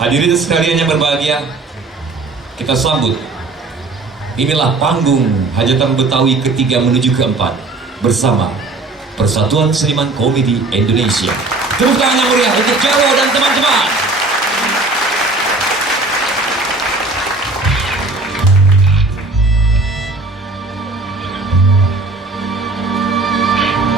Hadirin sekalian yang berbahagia, kita sambut. Inilah panggung hajatan Betawi ketiga menuju keempat bersama Persatuan Seniman Komedi Indonesia. Tepuk tangan yang meriah untuk Jarwo dan teman-teman.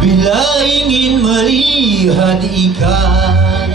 Bila ingin melihat ikan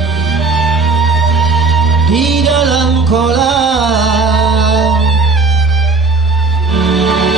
di dalam kolam,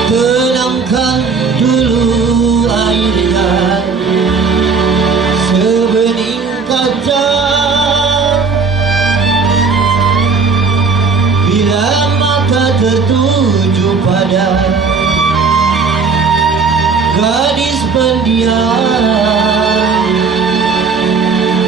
tenangkan dulu airnya sebening kaca. Bila mata tertuju pada gadis pendiam,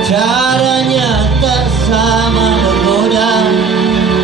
caranya tak sama menggoda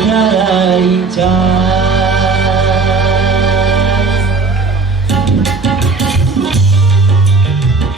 cara lincah.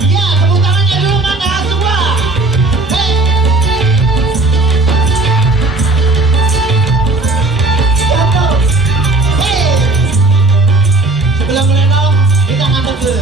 Ya, tepuk tangannya dulu mana semua. Hey. Jatuh. Hey. Sebelum menenang kita ngambil dulu.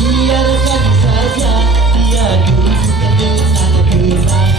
Biarkan saja dia duduk dengan tenang,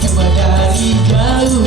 cuma dari jauh.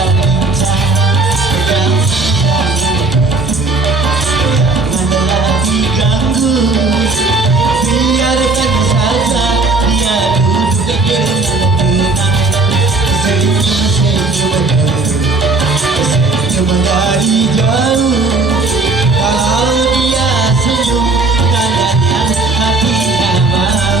Kalau dia senyum, tanda yang hati yang mau.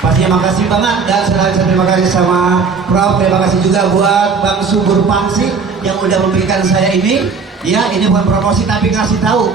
Pastinya makasih banget, dan sekali terima kasih sama Prof. Terima kasih juga buat Bang Subur Pangsi yang udah memberikan saya ini. Ya, ini bukan promosi tapi kasih tahu.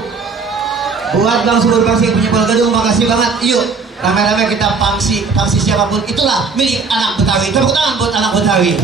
Buat Bang Subur Pangsi punya Gedung, makasih banget. Yuk, rame-rame kita pangsi siapapun itulah milik anak Betawi. Tepuk tangan buat anak Betawi.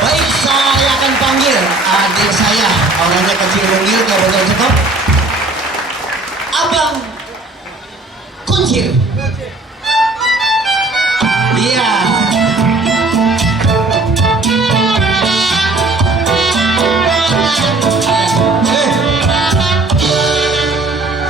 Baik, saya akan panggil adik saya, orangnya kecil mungil, gak betul cakep. Abang Kuncir. Iya.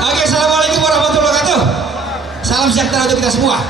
Oke, assalamualaikum warahmatullahi wabarakatuh. Salam sejahtera untuk kita semua.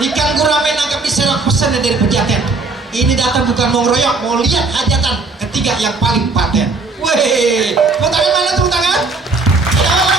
Ikan gurame nangkap diserang pesan dari pejaten. Ini datang bukan mau ngeroyok, mau lihat hajatan ketiga yang paling paten. Weh, tepuk tangan mana tepuk tangan? Ketawa.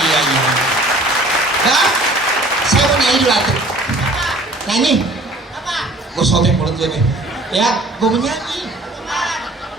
Iya. Nah, saya mau nyanyi dulu atuh. Nyanyi? Apa? Gue sobek mulut gue nih. Ya, gue mau nyanyi.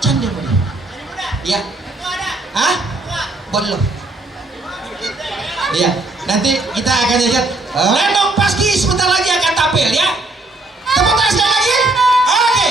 Canda mau nih. Ya. Hah? Buat lo. Iya. Nanti kita akan lihat Lenong Paski sebentar lagi akan tampil ya. Tepuk tangan sekali lagi. Oke.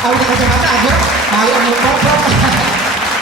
Udah kacamata aja. Malu ngomong.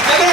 Oke.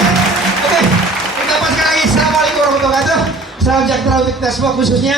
Kita paskan lagi. Assalamualaikum warahmatullahi wabarakatuh. Salam sejahtera untuk kita semua, khususnya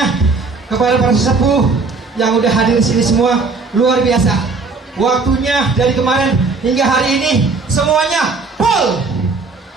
kepada para sesepuh yang udah hadir di sini semua. Luar biasa. Waktunya dari kemarin hingga hari ini semuanya full.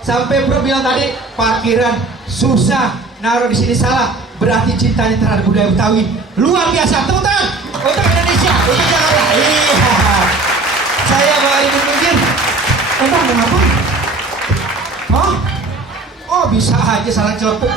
Sampai bro bilang tadi parkiran susah, naruh di sini salah. Berarti cintanya terhadap budaya Betawi luar biasa. Tepuk tangan untuk Indonesia, untuk Jakarta. Iya. Saya bawa ini mungkin. Entah mau ngapain? Hah? Oh bisa aja salah celepuk.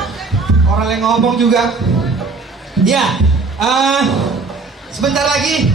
Orang yang ngomong juga. Ya, sebentar lagi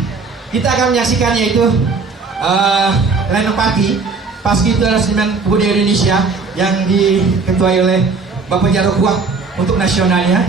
kita akan menyaksikan yaitu Lenong Paski itu adalah seniman budaya Indonesia yang diketuai oleh Bapak Jarod Kuak untuk nasionalnya.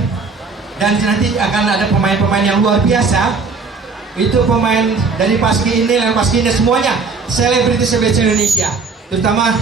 Dan nanti akan ada pemain-pemain yang luar biasa. Itu pemain dari Paski ini, Lenong Paski ini semuanya selebritis Indonesia, terutama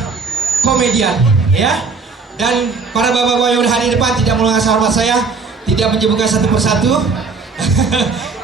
komedian, ya. Dan para bapak-bapak yang hadir di depan tidak melanggar hormat saya, tidak menyebutkan satu persatu.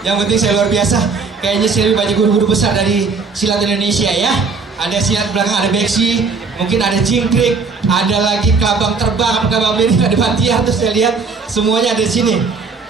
Yang penting saya luar biasa. Kayaknya saya lebih banyak guru-guru besar dari silat Indonesia ya. Ada silat belakang, ada beksi, mungkin ada jingkrik, ada lagi kelabang terbang, kelabang miring, ada batiar. Terus saya lihat semuanya ada di sini.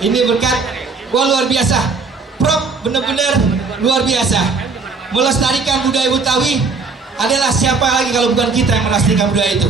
Ini berkat, wah luar biasa. Prof benar-benar luar biasa. Melestarikan budaya Betawi adalah siapa lagi kalau bukan kita yang melestarikan budaya itu.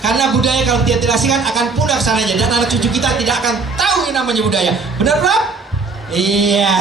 Karena budaya kalau tidak dilestarikan akan punah sananya, dan anak cucu kita tidak akan tahu yang namanya budaya. Benar Prof? Iya.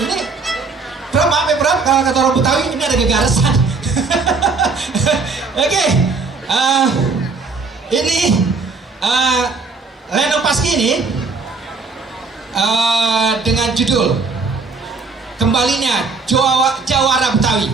Ini Prof, maaf ya Prof, kalau kata orang Betawi ini ada gegarasan. Oke. Ini Lenong Paski ini dengan judul Kembalinya Jawara Betawi.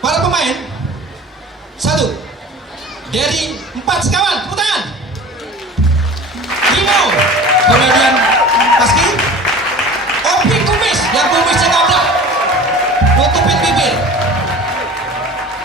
Para pemain, satu dari 4 sekawan, tepuk tangan. Bimo, komedian Paski. Opi Kumis, yang kumisnya gablak, nutupin bibir.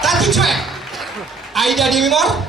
Tati Cuek, Aida Dimimor.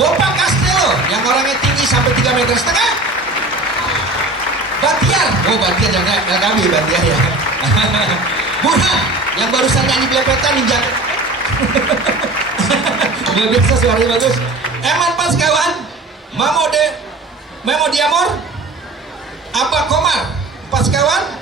Bopak Castello, yang orangnya tinggi sampai 3,5 meter. Batiar, oh Batiar jangan kami Batiar ya. Burhan, yang barusan nyanyi belepetan ninja. Luar biasa, suaranya bagus. Eman Paskawan, Memo Diamor, Abah Komar Paskawan.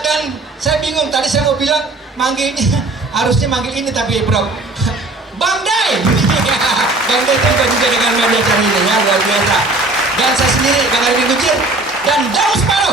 Dan saya bingung, tadi saya mau bilang manggilnya harusnya manggil ini tapi Bro Bang Day. Bang Day terlibat juga dengan media acara ini ya, luar biasa. Dan saya sendiri Bang Arifin Kucir dan Daus Paro.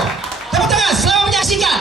Tepuk tangan selamat menyaksikan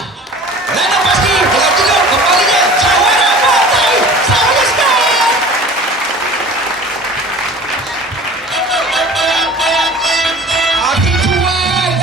Lenong Paski dengan judul Kembalinya Jawara Betawi. Selamat menyaksikan. Ati Cuek.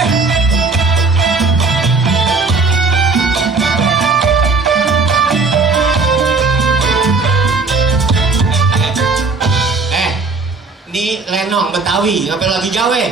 Ini Lenong Betawi, ngapain lagi gawe?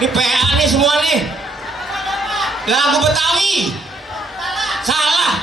Ini PA nih semua nih. Lagu Betawi. Salah.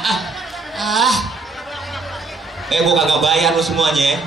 Gua kagak bayar lu semuanya.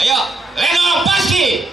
Ayo, Lenong Paski.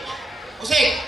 Musik.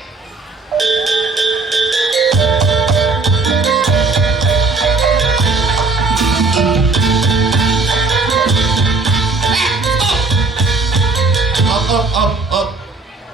Op.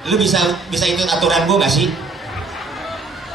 Lu bisa ikut aturan gua gak sih?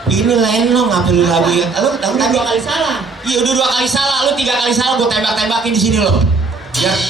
Ini Lenong apa lu lagu ya? Lu udah 2 kali salah. Iya udah 2 kali salah, lu 3 kali salah gua tembak-tembakin di sini lo.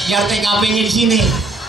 Biar TKP-nya di sini.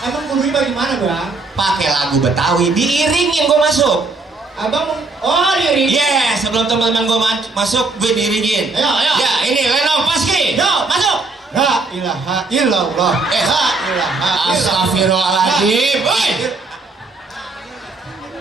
Emang kudunya bagaimana Bang? Pakai lagu Betawi, diiringin gua masuk. Abang, oh diiringin? Yeah, sebelum teman-teman gua masuk, gue diiringin. Ayo. Ya, ini Lenong Paski. Yo, masuk. La ilaha illallah. La ilaha illallah. Astagfirullahaladzim. Woi.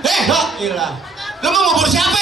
La ilaha. Lu mau ngubur siapa?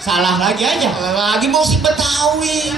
Salah lagi aja. Lagi musik Betawi.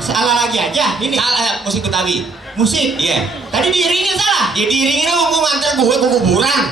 Salah lagi aja. Ini Salah musik Betawi. musik. Iya. Tadi diiringin salah. Ya diiringin lu mau nganter gue ke kuburan.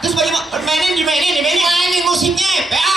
Terus bagaimana? Mainin musiknya. PA.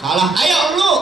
Salah. Ayo lu.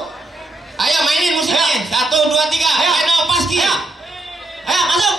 Ayo mainin musiknya. 1, 2, 3. Ayo. Lenong Paski. Ayo masuk.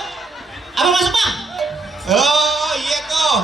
Abang masuk Bang. Oh iya tuh.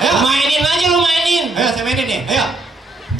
Ayo. Mainin aja lu mainin. Ayo saya mainin nih. Ayo.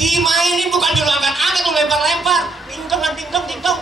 Dimainin bukan lu angkat-angkat, lu lempar-lempar. Tingtong.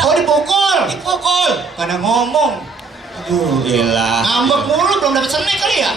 Oh dipukul. Dipukul. Karena ngomong. Aduh, ilah. Ngambek mulu, belum dapat snack kali ya?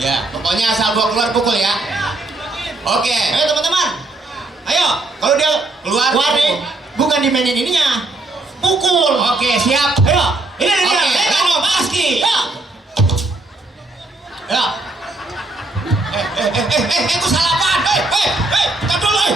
Ya, pokoknya asal gua keluar pukul ya. Oke, ayo teman-teman. Ayo, kalau dia keluar nih, bukan dimainin ininya. Pukul. Oke, siap. Ayo. Ini dia. Reno Paski. Ya. Ya. Gua salah apaan? Tar dulu.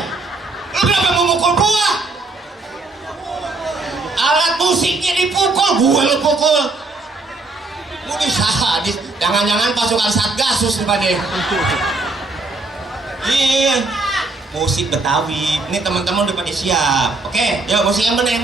Lu kenapa mau mukul gua? Alat musiknya dipukul, gue lu pukul. Lu bisa hadis. Jangan-jangan pasukan Satgasus nih Pade. Iya. Musik Betawi. Ini teman-teman udah pada siap. Oke, yuk musik yang bener.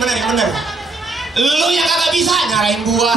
Lu yang kagak bisa nyarain gua.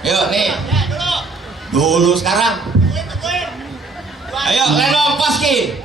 Yuk nih. Dulu sekarang. Ayo, Lenong Paski.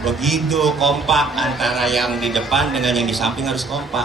Begitu kompak antara yang di depan dengan yang di samping harus kompak.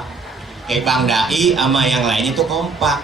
Kayak Bang Dai sama yang lain itu kompak.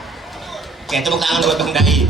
Kayak tepuk tangan buat Bang Dai.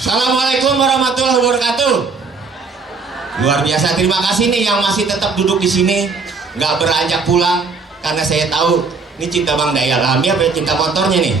Assalamualaikum warahmatullahi wabarakatuh. Luar biasa, terima kasih nih yang masih tetap duduk di sini, nggak beranjak pulang karena saya tahu ini cinta Bang Dai alami apa cinta motornya nih.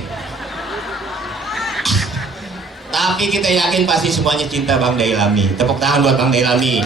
Tapi kita yakin pasti semuanya cinta Bang Dai Lami. Tepuk tangan buat Bang Dai Lami.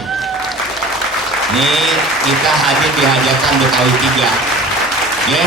Nih kita hadir di hajatan Betawi 3 ya.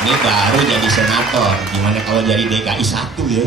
Ini baru jadi senator. Gimana kalau jadi DKI 1 ya?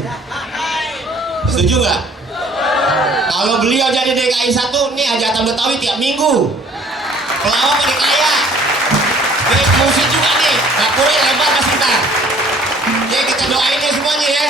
Setuju nggak? Kalau beliau jadi DKI 1, nih hajatan Betawi tiap minggu. Pelawak pada kaya. Musik juga nih. Dapurnya lebar masih ntar. Ya kita doain ya semuanya ya.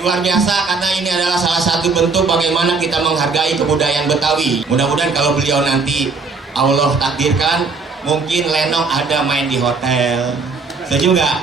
Luar biasa karena ini adalah salah satu bentuk bagaimana kita menghargai kebudayaan Betawi. Mudah-mudahan kalau beliau nanti Allah takdirkan, mungkin Lenong ada main di hotel. Setuju nggak?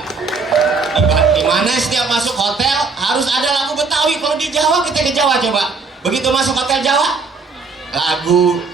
Dimana setiap masuk hotel harus ada lagu Betawi. Kalau di Jawa kita ke Jawa coba. Begitu masuk hotel Jawa,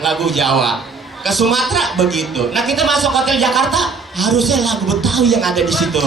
lagu Jawa. Ke Sumatera begitu. Nah kita masuk hotel Jakarta harusnya lagu Betawi yang ada di situ.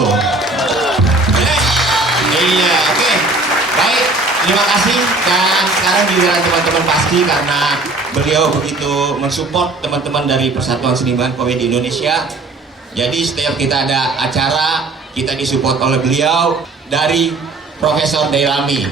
Iya, oke. Baik, terima kasih. Dan sekarang giliran teman-teman Paski karena beliau begitu mensupport teman-teman dari Persatuan Seniman Komedi Indonesia. Jadi setiap kita ada acara, kita disupport oleh beliau dari Profesor Dai Lami.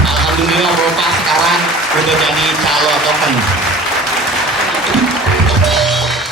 Alhamdulillah Bapak sekarang udah jadi calo token.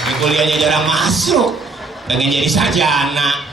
Ini kuliahnya jarang masuk, pengen jadi sarjana.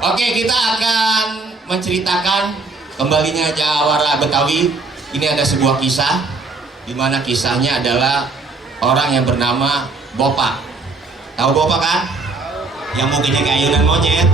Oke, kita akan menceritakan kembalinya Jawara Betawi. Ini ada sebuah kisah, di mana kisahnya adalah orang yang bernama Bopak. Tahu Bopak kan? Yang mungkin kayak ayunan monyet.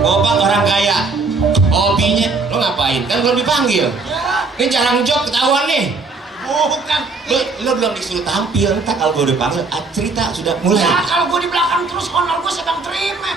Bopak orang kaya. Hobinya, lo ngapain? Kan belum dipanggil. Ini jarang job ketahuan nih. Bukan. Lo belum disuruh tampil. Entah kalau gue dipanggil, cerita sudah mulai. Ya kalau gue di belakang terus honor gue sedang terima.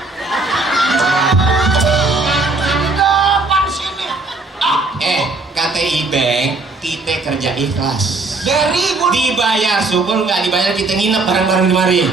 Di depan sini. KTI Bank kita kerja ikhlas. Dari gue dibayar syukur, nggak dibayar kita nginep bareng-bareng di mari.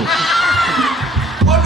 Gue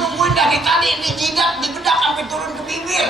nungguin dari tadi di jidat, di bedak sampai turun ke bibir.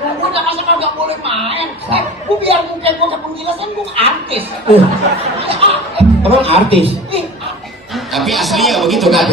Gue udah masa kagak boleh main. Gue biar mungkin gue ke penjelasan gue artis. Emang artis? Tapi aslinya nggak begitu kan?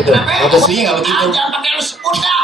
Aslinya nggak begitu. Jangan pakai lu sebut dah.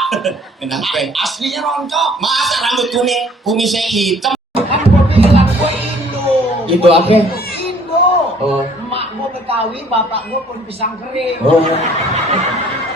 Kenapa? Aslinya roncok. Masa rambut kuning, kumisnya hitam? Kan gue bilang gue Indo. Indo apa? Indo. Oh. Emak gue Betawi, bapak gue pun pisang kering. Oh.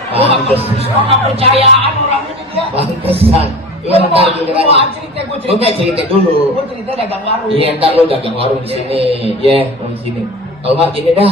Gue gak percayaan orang ini dia. Pantesan. Iya, ntar giliran. Lu nggak cerita dulu. Gue cerita dagang warung. Iya, ntar lu dagang warung di sini. Iya, di sini. Kalau nggak gini dah,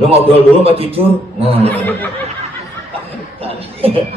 lu ngobrol dulu sama Cucur. Nah.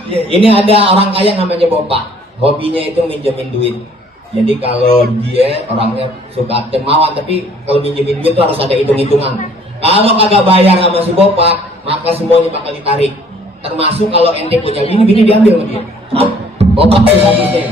Ini ada orang kaya namanya Bopak. Hobinya itu minjemin duit. Jadi kalau dia orangnya suka dermawan, tapi kalau minjemin duit itu harus ada hitung-hitungan. Kalau kagak bayar sama si Bopak, maka semuanya bakal ditarik. Termasuk kalau ente punya bini diambil sama dia. Bopak itu habisnya.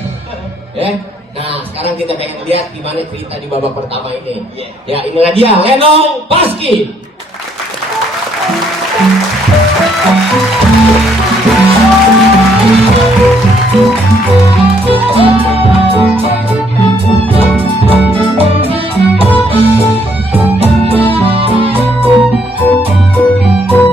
Ya, Nah, sekarang kita pengen lihat gimana cerita di babak pertama ini. Iya. Ya, inilah dia Lenong Paski.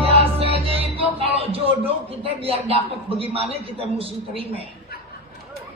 Biasanya itu kalau jodoh kita biar dapat bagaimana kita mesti terima.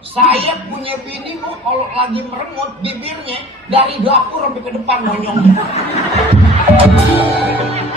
Saya punya bini bu, kalau lagi meremut bibirnya dari dapur sampai ke depan monyong.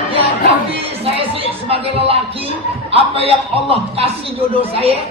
Ya tapi saya sih sebagai lelaki, apa yang Allah kasih jodoh saya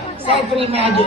terima aja.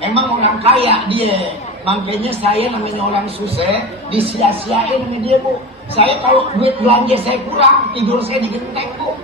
Emang orang kaya dia, makanya saya namanya orang susah disia-siain sama dia bu. Saya kalau duit belanja saya kurang, tidur saya di genteng bu.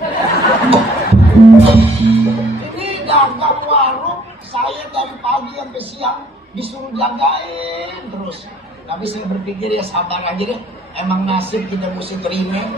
Ini dagang warung, saya dari pagi sampai siang disuruh jagain terus. Tapi saya berpikir ya sabar aja deh, emang nasib kita mesti terima.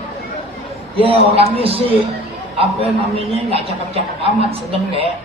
Ya orangnya sih apa namanya nggak cakep-cakep amat, sedang deh.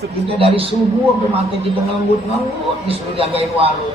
Kita dari subuh sampai mati kita ngelenggut-ngelenggut disuruh jagain warung.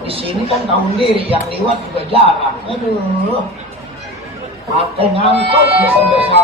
Di sini kan tahun diri yang liwat juga jarang. Aduh, mati ngantuk biasa-biasa.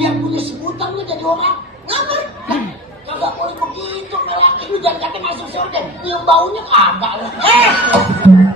Biar punya sebutan lu jadi orang. Ngapa? Kagak boleh begitu, lelaki lu jangan kata masuk surga. Nyium baunya kagak lu.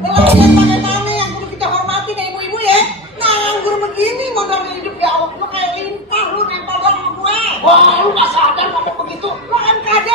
Lelaki yang mana yang perlu kita hormati nih ibu-ibu ya. Nganggur begini modal hidup ya Allah, lu kayak lintah lu nempel doang sama gue. Wah, lu gak sadar ngomong begitu. Lu MKD.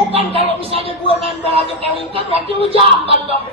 Bukan kalau misalnya gue nempel aja kayak lintah, berarti lu jamban dong.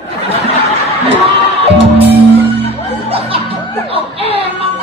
Emang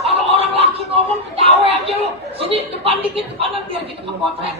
kalau orang laki ngomong ketawa aja lu. Sini depan dikit, depanan biar kita kepotret.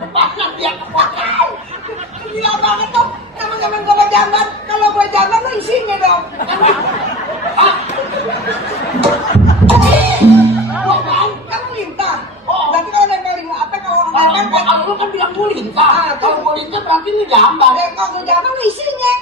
Depanan biar kepotret. Gila banget tuh. Teman-teman kalau jamban, kalau gue jamban lu isinya dong. Hah? Gua kan? Kan lintah. Oh. Berarti kalau nempelin apa kalau orang nempel? Kalau lu kan bilang gua lintah. Kalau gua lintah berarti lu jamban. Kalau gue jamban lu isinya.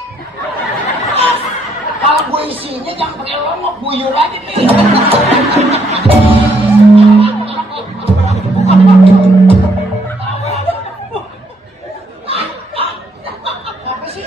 Kalau gue isinya jangan pakai lomok, buyur aja nih. Apa sih?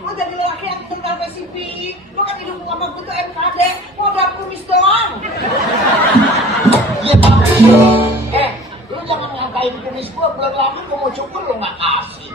Lu jadi lelaki yang tinggal spesifik. Lu kan hidup sama gue tuh MKD. Modal kumis doang. Iya tapi, lu jangan ngatain kumis gua. Belum lama gua mau cukur lu nggak kasih.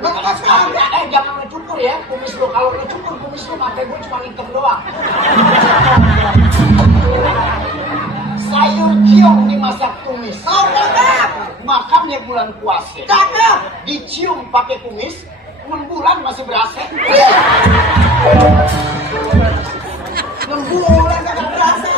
Enggak sekarang. Jangan lu cukur ya kumis lu. Kalau lu cukur kumis lu, mata gua cuma hitam doang. Sayur ciong dimasak tumis. Oh, cakep. Makannya bulan puasa. Cakep. Dicium pakai kumis, 6 bulan masih berasa. 6 bulan gak berasa.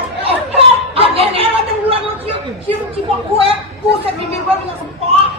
Ada 6 bulan lu cium cipok gue. Buset bibir gue bisa sempok.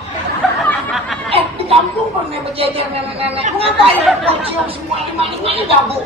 Di kampung pernah berjejer nenek-nenek. Ngapain? Gua cium semua lima-limanya jago.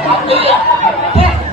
Tapi ya,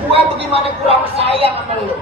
gue bagaimana kurang sayang sama lu.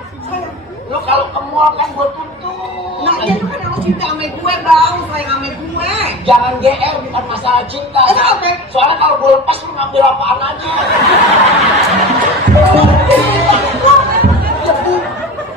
Lu kalau ke mall kan gue tuntut. Nah iya lu kan harus cinta sama gue bang. Sayang sama gue. Jangan GR, bukan masalah cinta. Oke. Soalnya kalau gue lepas lu ngambil apaan aja.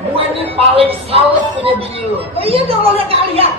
Gue ini paling salut punya bini lu. Oh iya dong lo lihat kalian.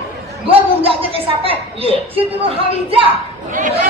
Gue bundanya kayak siapa? Iya. Siti Nurhaliza.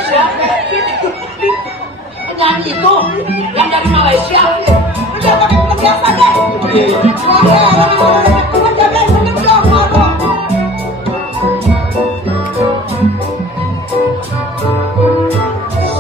Siapa? Penyanyi itu yang dari Malaysia. Udah pakai perhiasan deh. Iya. Gue jagain bener dong.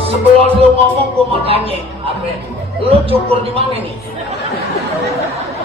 Sebelum lu ngomong gue mau tanya, apa? Lu cukur di mana nih?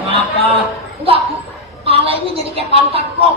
Kenapa? Enggak, kepala ini jadi kayak pantat kok.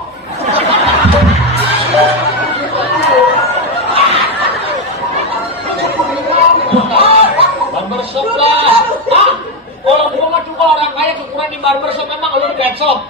Shop.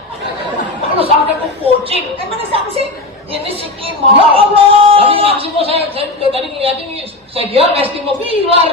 Lu sampai ke kucing. Emangnya siapa sih? Ini si Kimo. Ya Allah. Tadi maksud kok saya tadi ngeliatin saya kira casting mobilar.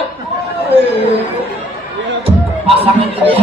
Pasangan dia.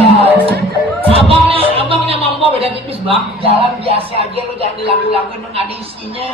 Abangnya mampu beda tipis bang. Jalan biasa aja lu jangan dilagu-laguin lu nggak ada isinya.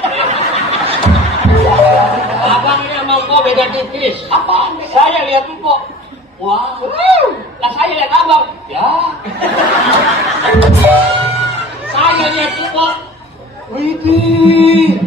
Abangnya mampu beda tipis. Apa? Saya lihat tuh kok. Wah. Lah saya lihat abang. Ya. Saya lihat tuh kok. Widih.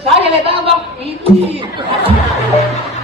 Saya lihat abang. Widih.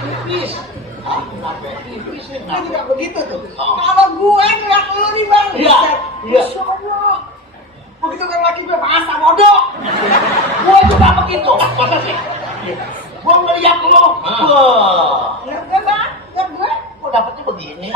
Tipis. Ah, kenapa tipis sih? Lu juga begitu tuh. Kalau gue ngeliat lu nih bang. Iya. Masya Allah. Begitu kan laki gue masa bodoh. Gue juga begitu. Masa sih? Gue ngeliat lo. Wah. Lihat gue bang. Lihat gue. Kok dapetnya begini?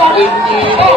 Jadi gitu.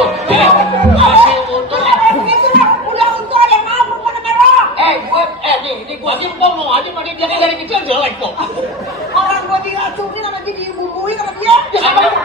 Hasil untuk. Begitu lah. Udah untuk ada yang mabuk mana merah. Nih gue aja ngomong aja sama dia dari kecil jelek kok. Orang gue diracunin sama dia dibumbui sama dia.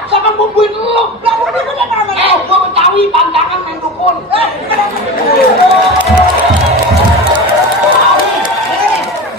Siapa bumbuin lu? Gak mungkin gue jangan sama dia. Gue Betawi, pantangan main dukun.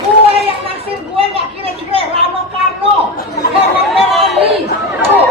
Gue yang naksir gue gak kira-kira Rano Karno, Herman Melani,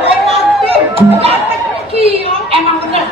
yang naksir dapet kiong. Emang bener.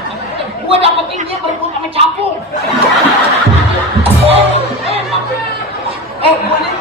Gue dapetin dia berebut sama capung. Gue nih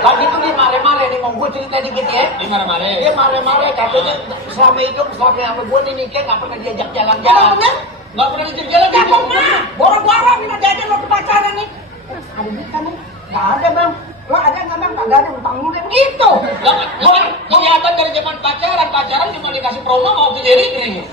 lagi tuh dia mare-mare nih, mau gue cerita dikit ya. Dia mare-mare katanya selama hidup sama gue nih nikah gak pernah diajak jalan-jalan. Emang bener? Gak pernah diajak jalan. Gak pernah. Boro-boro minta jajan lo ke pacaran nih. Ada duit kamu? Gak ada bang. Lo ada nggak bang? Gak ada, utang lu deh begitu. Kelihatan dari zaman pacaran cuma dikasih promo mau ke jadi nih.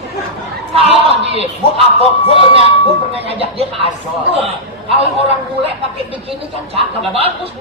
Gue kapok, gue pernah ngajak dia ke Ancol. Kalau orang bule pakai bikini kan cakep. Gak bagus,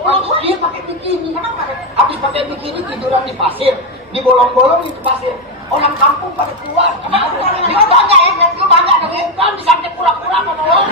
Dia pakai bikini. Habis pakai bikini tiduran di pasir, di bolong-bolong di pasir. Orang kampung pada keluar. Dia bangga ya, dia bangga dengan kan di samping pura-pura menolong.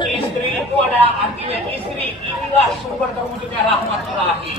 Istri itu ada artinya istri. Inilah sumber terwujudnya rahmat ilahi.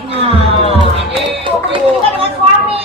Begitu juga dengan suami.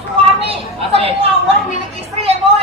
Suami. Semua uang milik istri ya boy.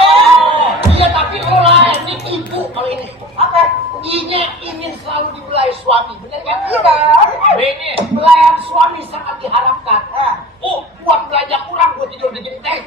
Iya tapi lo lain, ini ibu kalau ini. Apa? Ingin selalu dibelai suami, bener kan? Iya kan? Ini. Belayan suami sangat diharapkan. Nah. Uang belanja kurang gue tidur di genteng.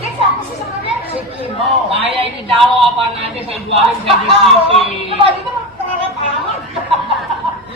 Ini siapa sih sebenarnya? Si Kimo. Saya ini calo apaan aja saya jualin saya bisnisin. Baju itu terhadap aman.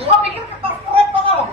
Lo pikir kertas kret apa lo?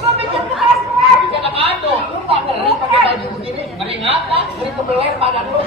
Lo pikir kertas kret? Bisa ada kado. Lu tak ngeri pakai baju begini? Ngeri ngapa? Ngeri kebeler badan lu.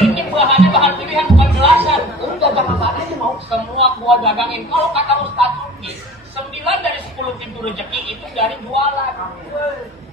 Ini bahan pilihan bukan gelasan. Lu dagang apaan aja mau? Semua gua dagangin. Kalau kata Ustaz Suki, 9 dari 10 pintu rezeki itu dari jualan.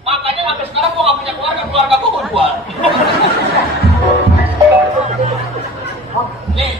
Makanya sampai sekarang gua gak punya keluarga gua jual. Nih,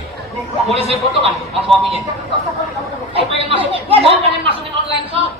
boleh saya foto kan suaminya? Pengen masukin online shop.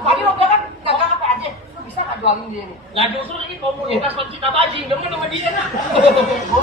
Tadi lo dagang apa aja? Lo bisa nggak jualin dia nih? Nah justru ini komunitas pencinta bajing, demen sama dia nak.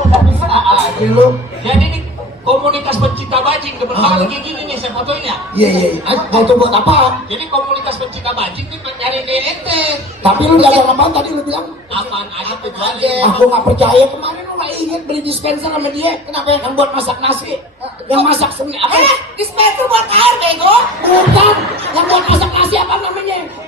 Gak bisa aja lu. Jadi ini komunitas pencinta bajing, demen banget kayak gini nih, saya fotoin ya. Iya. Mau coba buat apaan? Jadi komunitas pencinta bajing nih nyari ente. Tapi lu dagang apaan tadi lu bilang? Apaan aja tuh jualin. Aku gak percaya, kemarin lu gak inget beli dispenser sama dia. Kenapa yang buat masak nasi? Yang masak sendiri apa? Dispenser buat air bego. Bukan, yang buat masak nasi apa namanya?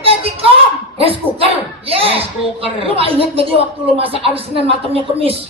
Medikom. Rice cooker. Rice cooker. Lu gak inget gak dia waktu lu masak hari Senin matangnya Kemis?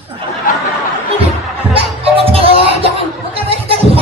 Jangan.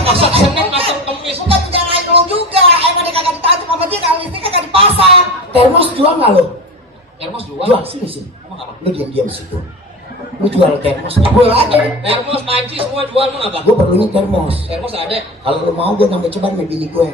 Masak Senin matang Kemis. Bukan dijarain lo juga. Emang dia kagak ditancap sama dia kalau listrik kagak dipasang. Termos jual gak lu? Termos jual. Jual sini. Emang apa? Lu diam-diam situ. Lu jual termos, gue lagi. Termos, panci semua jual emang apa? Gue perlunya termos. Termos ada. Kalau lu mau gue nambah ceban sama bini gue.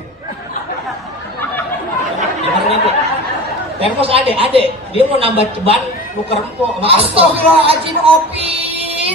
Gimana nanti? Termos ada. Dia mau nambah ceban, nuker empok sama kantong. Astagfirullahaladzim, Opi.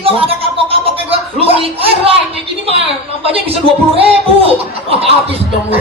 Lo ada kapok-kapoknya gue. Lu mikir lah, kayak gini mah nambahnya bisa 20.000. Wah, habis dong lu.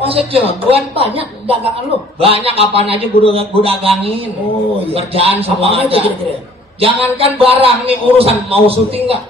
Masa jagoan Banyak dagangan lu. banyak apaan aja gue dagangin. Oh iya. Kerjaan semua Apaan ada. aja kira-kira? Jangankan barang nih urusan, mau syuting nggak?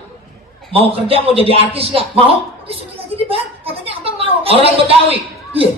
Mau kerja, mau jadi artis nggak? Mau? Di syuting aja di Bang. Katanya abang mau kan? Orang Betawi. Iya.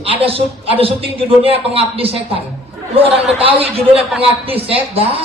Ada syuting judulnya Pengabdi Setan. Lu orang Betawi judulnya Pengabdi Setan.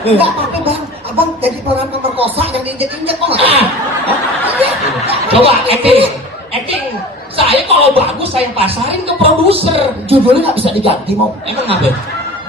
Enggak apa-apa Bang. Abang jadi pemeran pemerkosa yang diinjek-injek kok nggak? Coba acting. Saya kalau bagus saya pasarin ke produser. Judulnya nggak bisa diganti mau. Emang apa?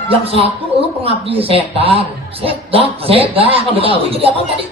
Yang satu lu pengabdi Setan. setan. Setan kan Lu Betawi. jadi apa tadi?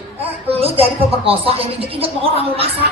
Lu jadi pemerkosa yang diinjek-injek sama orang lu masak.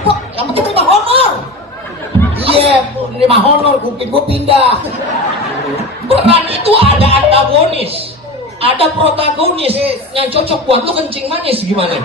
Bok. Yang penting terima honor. Iya, terima honor, kuping gua pindah. Peran itu ada antagonis, ada protagonis. Yang cocok buat lu kencing manis gimana?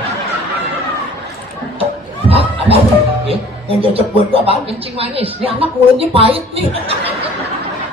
Hah? Apa? Ya, Yang cocok buat gua apaan? kencing manis. Ini anak mulutnya pahit nih.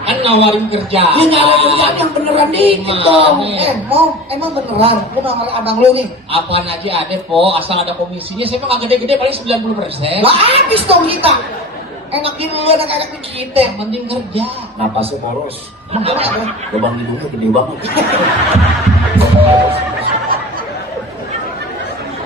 Kan nawarin kerja. Ini nyala kerjaan yang beneran dikit Nah, dong. nih. Mom, emang beneran lu ngamar abang lu nih? Apaan aja ada po, asal ada komisinya. Saya mah gak gede-gede paling 90%. Lah habis dong kita. Enak di lu, enak di kita. Yang penting kerja. Napasnya poros. Emang apa? Lubang hidungnya gede banget.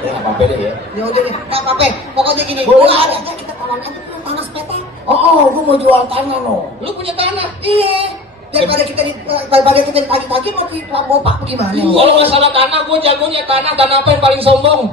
Ya nggak apa-apa deh ya. Ya udah nih, nggak apa-apa. Pokoknya gini, Boleh. gua ada aja kita kawan aja tuh tanah sepeta. Oh, gua mau jual tanah no. Lu punya tanah. Iya. Daripada kita ditagi-tagi mau di Pak gimana? Kalau masalah tanah, gue jagonya tanah apa yang paling sombong?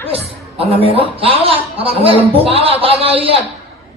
Terus Tanah merah. Salah. tanah Tanah gue lempung. Salah, tanah liat.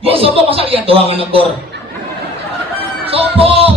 Dia sombong masa liat doang negor. Sombong.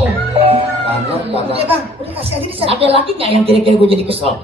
Tanah. udah bang, udah kasih aja di sana. Ada lagi nggak yang kira-kira gue jadi kesel?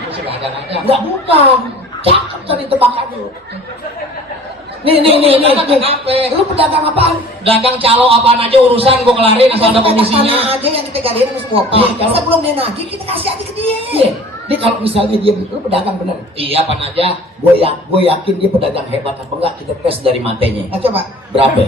Itu sudah ada aja. Nggak, bukan. Cakep tadi tebakan lu. Nih. Kenapa? Lu pedagang apaan? Dagang calo apaan aja urusan gue kelarin asal ada komisinya. Tanah aja yang kita gadein sama semua Iya, kalau- Sebelum dia nagih kita kasih aja ke dia. Iya. Dia kalau misalnya dia lu pedagang bener. Iya, apaan aja. Gue yakin dia pedagang hebat apa enggak, kita tes dari matanya. Nah coba. Berapa?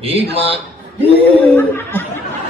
5.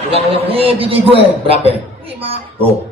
Ulang. Nih bini gue berapa? 5. Tuh,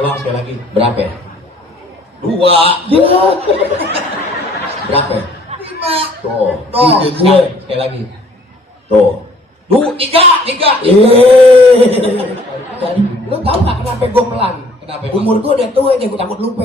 Ulang sekali lagi. berapa? 2. Ya. Berapa? 5. Tuh, Tuh. bini gue. Sekali lagi. Tuh. 3. Lu tahu nggak kenapa gue pelan? Kenapa emang? Umur gue udah tua aja, gue takut lupa.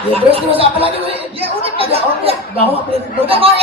Ya terus apa lagi lu? Ya udah Ada kagak orang bawa beli udah mau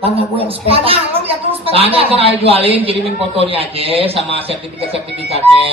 tanah gue yang sepeda. tanah lu lihat terus Tanya ntar ayo jualin, kirimin fotonya aja sama sertifikatnya.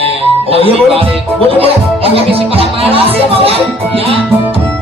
Oh iya boleh. Boleh. Ini sih pada marah. Makasih, Bang, ya. Ya.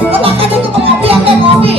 Lu makan itu kopi apa kopi?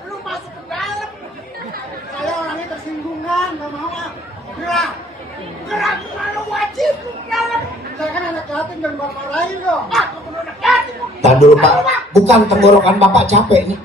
Lu masuk ke dalam. Saya orangnya tersinggungan, gak mau ah. Gerak. Gerak mana wajib ke dalam. Saya kan anak yatim dan marah-marahin dong. Ah, lu bener anak yatim. Tahan dulu Pak, bukan tenggorokan Bapak capek nih.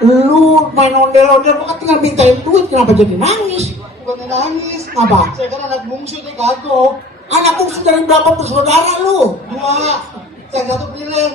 Lu main ondel-ondel, bukan tinggal mintain duit, kenapa jadi nangis? Bukan nangis. Apa? Saya kan anak bungsu nih kagok. Anak bungsu dari berapa bersaudara lu? 2. Yang satu piling.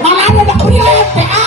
Mana ada anak penilai PA?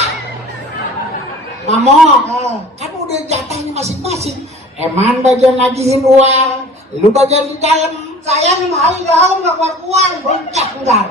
Mamo, Ah. kan udah jatahnya masing-masing. Eman bagian ngajihin uang, lu bagian di dalam. Saya nih mau di dalam gak keluar-keluar. Bentar.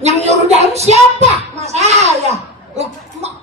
Yang nyuruh dalam siapa? Mas saya. Lah,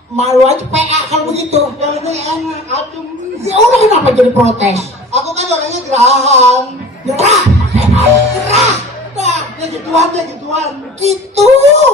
malu aja PA kalau begitu. Yang ini enak, adem. Ya udah kenapa jadi protes? Aku kan orangnya gerahan. Gerah, gerah. Udah, Ya gituan deh, gituan. gitu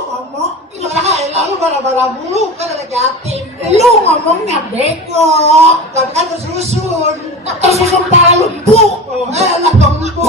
ngomong. Lalu bara-bara bulu kan ada yatim. Lu ngomongnya bego. Tapi kan tersusun. Tersusun pala lembuk. Enak dong ibu.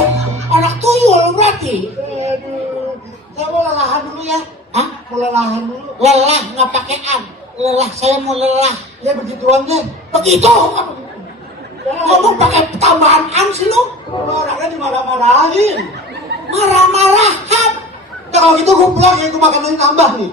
Anak tuyul berarti. Aduh. Saya mau lelahan dulu ya. Hah? Mau lelahan dulu. Lelah nggak pakai an. Lelah, saya mau lelah. Ya begituan deh. Begitu. Ngomong pakai tambahan an sih lu. Kalau orangnya dimarah-marahin. Marah-marahan. Ya kalau gitu gue pulang ya, gue makan lagi nambah nih.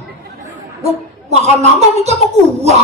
Lu makan nambah minta sama gua.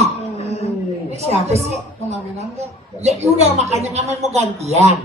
Ini siapa sih? Mau ngamen enggak? Ya udah makanya ngamen mau gantian.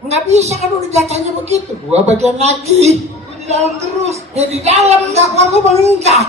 Nggak bisa kan udah jatahnya begitu. Gua bagian lagi. Di dalam terus. Ya di dalam enggak aku bengkak.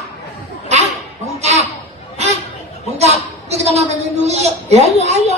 Hah? Bengkak. Hah? Bengkak. Ini kita ngamenin dulu yuk. Ya ayo ayo.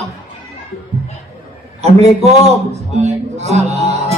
Assalamualaikum. Waalaikumsalam.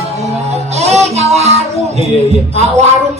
Kak Warung. Iya. Kak Warung,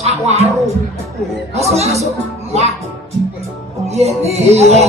Kak Warung. Masuk. Wah. Iya nih. Iya.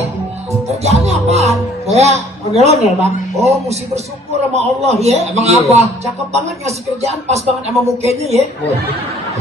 Kerjaannya apaan? Saya ondel-ondel bang. Oh mesti bersyukur sama Allah ya. Emang apa? Cakep banget ngasih kerjaan pas banget sama mukanya ya.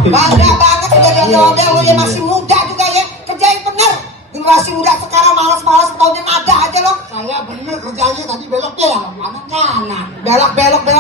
Bangga banget udah ondel-ondel, lu ya masih muda juga ya. Kerjain bener. Generasi muda sekarang malas-malas taunya nada aja lo. Saya bener kerjanya tadi beloknya ya kanan. Belok.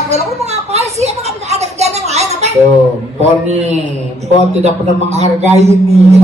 Lu mau ngapain sih? Emang ada kerjaan yang lain apa? Tuh, Mpok tidak pernah menghargai ini.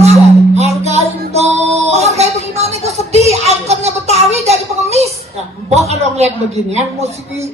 Hargain dong. Menghargai bagaimana? Gue sedih. Ikonnya Betawi jadi pengemis. Nah, Mpok kalau ngeliat beginian mesti di.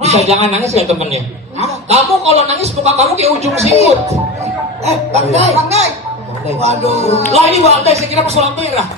Bisa jangan nangis ya temennya. Hah? Kamu kalau nangis muka kamu kayak ujung siput. Bang Dai. Waduh. Lah ini Bang Dai, saya kira persoalan merah.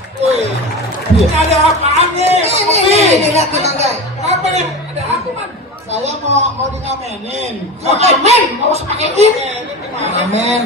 Ada apaan nih? Ini lihat nih Bang Dai. Apa nih? Ada apa man? Saya mau di ngamenin. Ngamen? Mau usah pakai ini. Ngamen.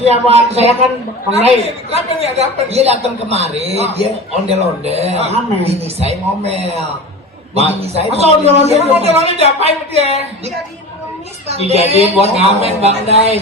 Iya bang, saya kan Bang Dai. Kenapa nih? Ada apa nih? Dia datang kemarin, dia ondel-ondel. Amin. Bini saya ngomel. Bini saya Masa ondel-ondel? Dia model-modelnya diapain sama dia? Jadi pengemis Bang Dai. Dijadiin buat ngamen Bang Dai.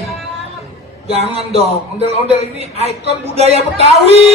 Jangan dong, ondel-ondel ini ikon budaya Betawi.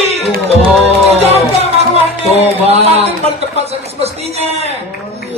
Oh. Jaga marwahnya. Tuh, Bang. Tempatin pada tempat semestinya.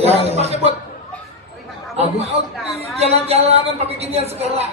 Jangan dipakai buat di jalan-jalanan pakai ginian segala.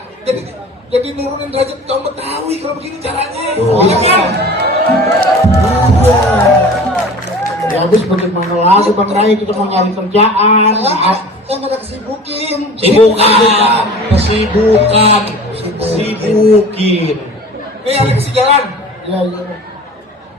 Jadi nurunin derajat kaum Betawi kalau begini caranya. Iya kan? Ya habis bagaimana lagi Bang Dai, kita mau nyari kerjaan. Saya nggak ada kesibukin. Sibukin. Nih ada kasih jalan. Iya.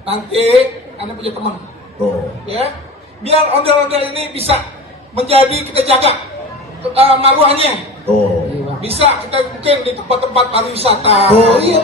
Nanti anda punya teman. Oh. Ya, biar ondel-ondel ini bisa menjadi kita jaga marwahnya. Oh. Bisa kita mungkin di tempat-tempat pariwisata. Oh iya.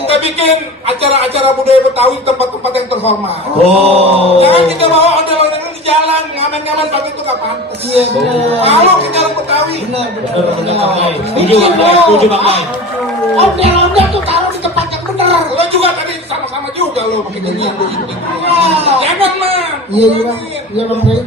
Kita bikin acara-acara budaya Betawi di tempat-tempat yang terhormat. Oh. Jangan kita bawa ondel-ondel di jalan ngamen-ngamen pagi itu nggak pantas. Iya benar. Kalau kita orang Betawi, Benar. Setuju Bang Dai. Ondel-ondel tuh taruh di tempat yang benar. lo juga tadi sama-sama juga lo pakai ginian begitu. Jangan man. Iya Bang Dai.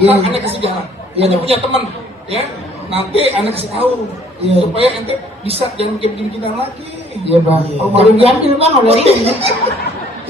Ntar anda kasih jalan. Iya, Anda Bang. punya teman, ya. Nanti anda kasih tahu Iya. supaya ente bisa jangan kayak begini lagi. Iya Bang. Oh baru diambil Bang ondel.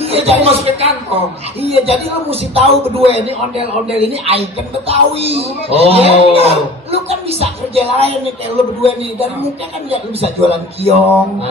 Iya Jangan jadi masukin kantong. Iya jadi lu mesti tahu berdua ini ondel-ondel ini ikon Betawi. Oh. Ya, kan? Lu kan bisa kerja lain nih kayak lu berdua nih dari muka kan ya lu bisa jualan kiong.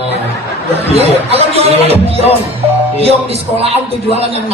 Iya. Kalau jualan apa? Kiong di sekolahan tuh jualan yang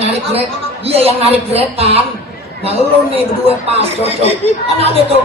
narik kereta. Iya yang narik keretaan. Nah lu nih berdua pas cocok. Kan ada tuh.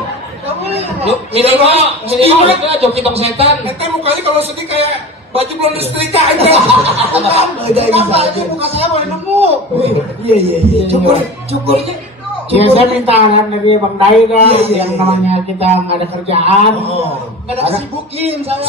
Minimal itu aja joki tong setan. Ente mukanya kalau sedih kayak baju belum disetrika aja. Udah bisa aja. Muka saya boleh nemu. Iya. Cukurnya. Ya saya minta arahan dari Bang Dai kan, Iya. yang namanya kita nggak ada kerjaan. Nggak ada kesibukin saya.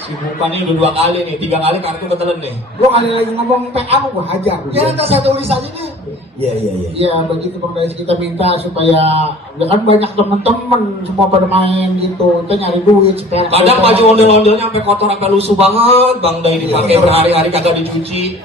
Sibukan ini udah 2 kali nih, 3 kali kartu ketelen nih. Gua kali lagi ngomong PA gua hajar. Ya nanti saya tulis aja nih. Iya. Iya begitu Bang Dai, kita minta supaya ya kan banyak temen-temen semua pada main gitu, kita nyari duit supaya Kadang baju ondel-ondelnya sampai kotor, sampai lusuh banget. Bang Dai dipakai berhari-hari kagak dicuci.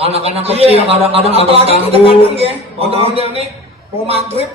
Anak-anak kecil kadang-kadang kagak Apalagi kita ganggu. kadang ya, ondel-ondel nih mau maghrib,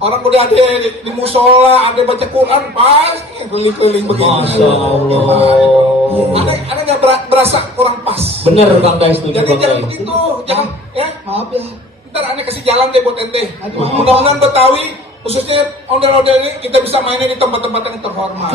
orang udah ada di musola, ada baca Quran, pasti keliling-keliling begini. Masya Allah. Ada nggak berasa kurang pas? Bener Bang Dai, setuju Jadi Bang jangan Dai. begitu, jangan ya. Maaf ya. Ntar aneh kasih jalan deh buat ente. Mudah-mudahan Betawi, khususnya ondel-ondel ini kita bisa mainnya di tempat-tempat yang terhormat.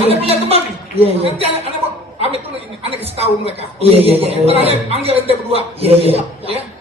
Anda punya teman? Iya. Nanti anda mau pamit dulu ini, anda kasih tahu mereka. Iya. Ntar anda panggil ente berdua. Iya.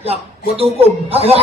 Ya, buat dihukum. Terima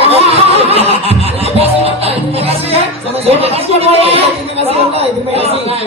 kasih ya. Terima kasih Bang Dai.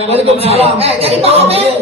Waalaikumsalam. Jadi pengemis.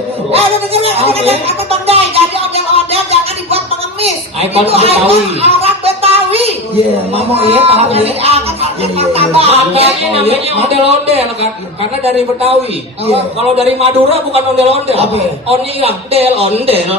Lu dengerin kata Bang Dai, jadi ondel-ondel jangan dibuat pengemis. Ikon Itu Betawi. ikon orang Betawi. Iya, mamo iya tahu ya. Angkat martabak. Makanya namanya ondel-ondel kan, karena dari Betawi. Iya. Kalau dari Madura bukan ondel-ondel. Apa ya? Onilang, ondel.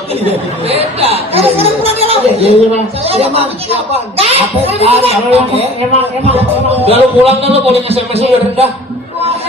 Beda. Sekarang pulang ya, Bang. Iya, Bang. Iya, Bang. Apa? Emang. Udah lu pulang dah, lu boleh SMS udah rendah.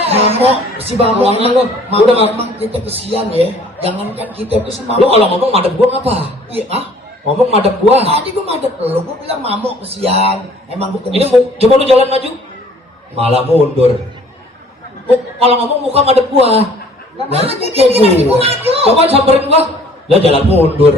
Mamo, si Bang Pulangan lu. Mamo Udah, Bang. emang kita kesian ya. Jangankan kita itu sama Lu kalau ngomong madep gua ngapa? Iya, ah. Ngomong madep gua. Tadi gua madep lu, gua bilang Mamo kesian. Emang gua Ini coba lu jalan maju. Malah mundur. Kalau ngomong muka madep gua. Gak maju, dia bilang ibu maju. Coba samperin gua. Lah jalan mundur.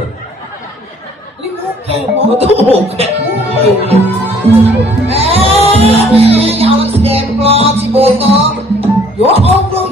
Ini muka, Itu muka. Ya Allah si demplon, si botol. Ya Allah.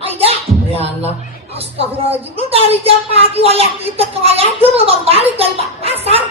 Aida. Ini anak. Astagfirullahaladzim. Lu dari jam pagi wayang kita ke wayang dulu lu baru balik dari pasar.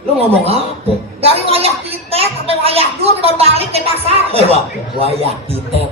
Lu ngomong apa? Dari wayang kita sampai wayang dulu baru balik dari pasar. Wayah titet.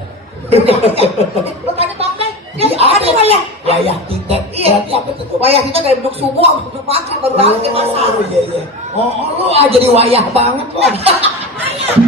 Lu tanya Bang Ben, dia Iya, ada apa? wayang. Wayah titet. Iya. Berarti apa itu? Wayang kita dari beduk subuh sampai beduk maghrib baru balik dari pasar. Oh, iya. Oh, lu aja di wayah banget kok.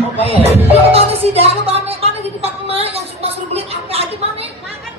Oh, bayar. Lu kemana sih dah? Lu mana di tempat emak yang suruh beliin apa aja mana?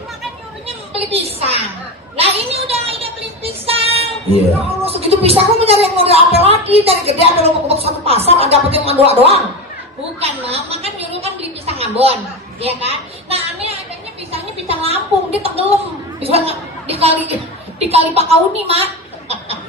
Makan nyuruhnya beli pisang. Nah ini udah Aida beli pisang. Iya. Ya Allah segitu pisang lu mencari yang model apa lagi? Dari gede apa lu mau ke satu pasar ada dapet yang mandula doang? Bukan, Mak kan nyuruh kan beli pisang Ambon, ya kan? Nah, aneh adanya pisangnya pisang Lampung, dia tenggelam. Dikali Bakauni, Mak.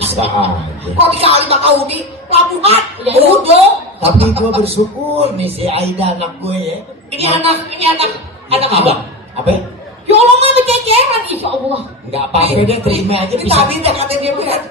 Bisa aja. Kok dikali Bakauni? Labuhan, Ya, ujung. Tapi gue bersyukur nih si Aida anak gue ya. Ini anak abang. Apa? Ya Allah, mah bececeran, insya Allah. Enggak apa-apa deh, terima aja Ini bisa. tadi deh katanya dia bilang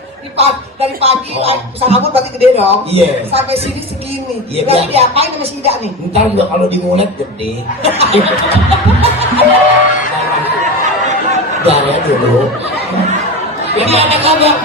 dari pagi pisang Ambon berarti gede dong. Iya. Sampai sini segini. Iya, Berarti biar- diapain sama si Ida nih? Ntar juga kalau dimulet gede. Darah dulu. Ini anak abang.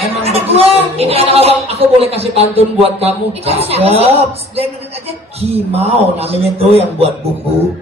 Emang Anak begitu. gua. Ini anak abang. Aku boleh kasih pantun buat kamu. Ini kamu siapa sih? Cakep. Dia menit aja. Kimau namanya tuh yang buat bumbu.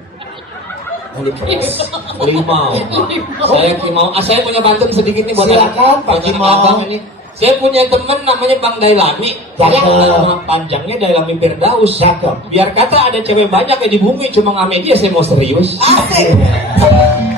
Yang diperes. Limau. Saya punya pantun sedikit nih buat Silakan, Pak buat anak Kimau. abang ini. Saya punya teman namanya Bang Dailami. Cakep. Nama panjangnya Dailami Firdaus. Cakep. Biar kata ada cewek banyak yang di bumi, cuma ngame dia saya mau serius. Asik.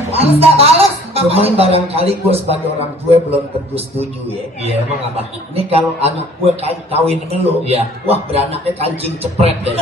Balas dah, balas. Cuman barangkali gue sebagai orang tua belum tentu setuju ya. Iya, emang apa? Ini kalau anak gue kawin sama lu, Iya. wah beranaknya kancing cepret deh.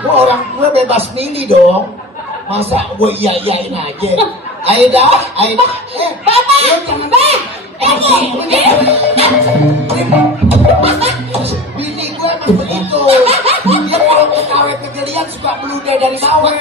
Gue orang tua bebas milih dong. Masa gue iyain aja. Aida, Bapak, lu jangan. Bini gue emang begitu. Dia kalau ke kawe kegelian suka meludah dari bawah.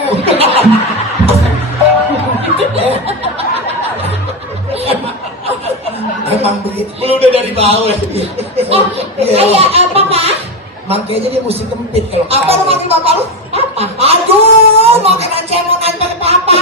Emang begitu. Udah dari bawah. kayak apa, Pak? Makanya dia mesti kempit kalau Apa lu manggil bapak lu? Apa? Aduh, makan cemon aja pakai papa.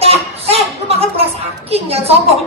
Dah, lu makan beras aking jangan sombong.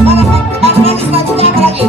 Mana lagi selanjutnya apa lagi?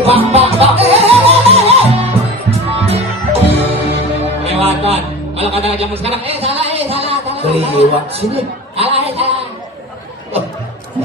Pak. Kelewatan. Kalau kata zaman sekarang, salah. Kelewat sini. Salah.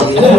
Iya.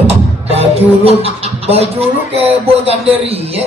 Baju lu kayak buah ganderia.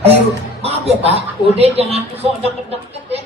Biru. Maaf ya Pak. Udah jangan sok deket-deket ya.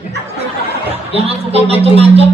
Jangan suka macem-macem.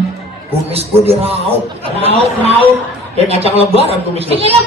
Kumis gue diraup. Raut. Kayak kacang lebaran kumis lu. Sini kan?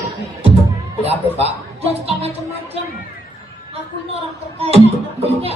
Kenapa Pak? Jangan suka macem-macem. Aku ini orang terkaya. Punya.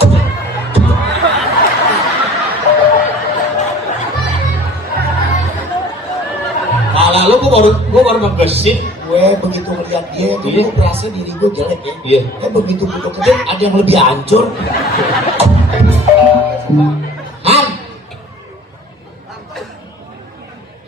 Malah lu gua baru menggesit. Gue begitu melihat dia, Iya. gue merasa diri gue jelek ya. Iya. Begitu gue kerja ada yang lebih hancur.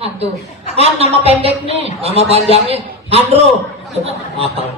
Aduh. Kan nama pendeknya. Nama panjangnya Handro. Handro.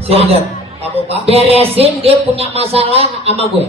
Saya lihat. Apa Pak? Beresin dia punya masalah sama gue.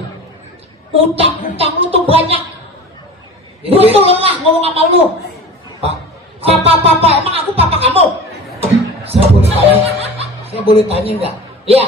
Utang lu tuh banyak. Gue tuh lelah ngomong sama lu. Pak. Papa, emang aku papa kamu? Saya boleh tanya nggak? Iya.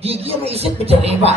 Gigi sama Isit bercerai Pak.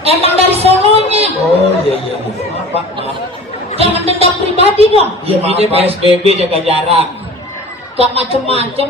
Emang dari sononya. Oh iya. Maaf. Jangan dendam pribadi dong. Iya maaf. Ini PSBB jaga jarak. Gak macem-macem.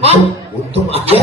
Hah? Untung aja.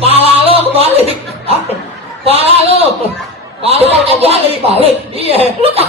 Pala lu kebalik. Pala lu kebalik. Balik. Iya. Lu tak?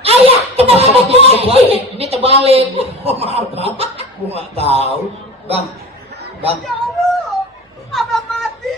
Ayah, kenapa Terbalik. Ini terbalik. Oh maaf. Gua nggak tahu. Bang. Abang mati.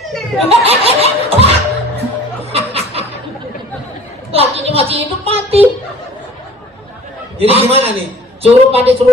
Lakinya masih hidup mati. Jadi gimana nih? Suruh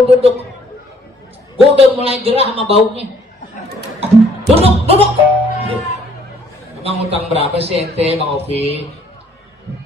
duduk. Gue udah mulai gerah sama baunya. Duduk. Emang utang berapa sih ente, Bang Ovi?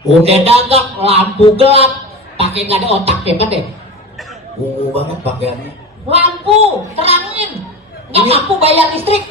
Udah dagang, lampu gelap, pakai nggak ada otaknya kan deh. Ungu banget pakaiannya. Lampu, terangin. Nggak Ini- mampu bayar listrik.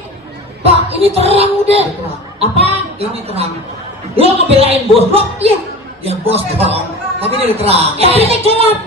Pak, ini terang udah. Apa? Ini terang. Lu ngebelain bos lo? Iya. Ya bos dong. Tapi ini udah terang. Tapi ini gelap.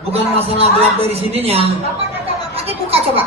Bukan masalah gelap dari sininya. Apa kacamata buka coba.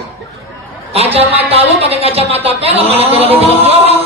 Kacamata lu pakai kacamata film, mana film orang.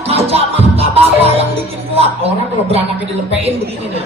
Kacamata bapak yang bikin gelap. Orang kalau beranaknya dilepein begini nih.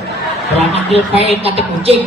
Beranak dilepain kata kucing.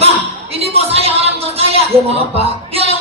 Bang, ini bos saya orang terkaya. Ya maaf pak. Dia yang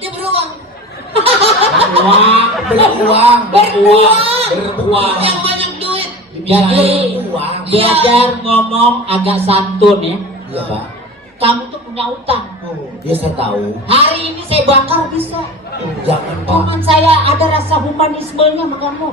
dia beruang. Uang. Beruang. Yang banyak duit. Jadi Beruang. belajar ngomong agak santun ya. Iya pak. Kamu tuh punya utang. Dia saya tahu. Hari ini saya bakar bisa. Jangan pak. Cuman saya ada rasa humanismenya sama kamu.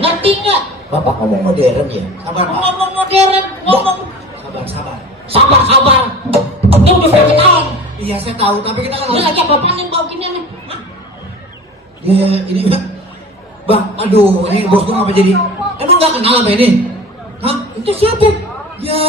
Ngerti nggak? Bapak ngomong modern ya. Sabar pak. Ngomong modern, ngomong Sabar. sabar. Ini udah berapa tahun? Iya saya tahu. Tapi kita kan Ini harus. lagi apa nih bau gini nih? Hah? Ya ini bang. Aduh ini bos gua ngapa jadi? Emang nggak kenal apa ini? Hah? Itu siapa? Ya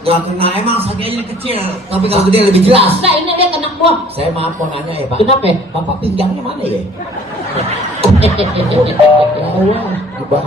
nggak kenal. Emang sakinya kecil. Tapi kalau gede lebih jelas. Nah ini lihat anak buah. Saya maaf mau nanya ya pak. Kenapa? Bapak pinggangnya mana ya?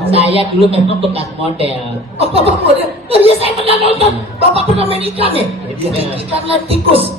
Saya dulu memang bekas model. Oh, Bapak model? Oh iya saya pernah nonton. Bapak pernah main iklan ya? Ikan lem tikus.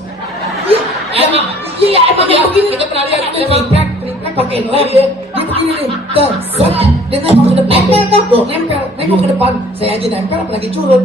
Iya, Emang? Iya emang yang begini. Kita pernah lihat, Triplek, emang. triplek pakai lem ya. Dia begini nih. Tuh, set. Dia nempel ke depan. Nempel kan? Tuh, nempel ke depan. Saya aja nempel apalagi curut.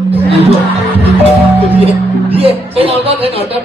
Dia. Saya nonton. Iya kan?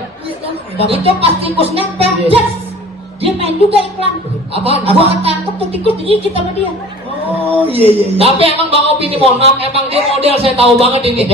Bapak. Itu pas tikus nempel, yes. Dia main juga iklan. Apaan? Gua ketangkep tuh tikus digigit sama dia. Oh iya. Tapi emang Bang Ovi ini mohon maaf, emang dia model, saya tahu banget ini.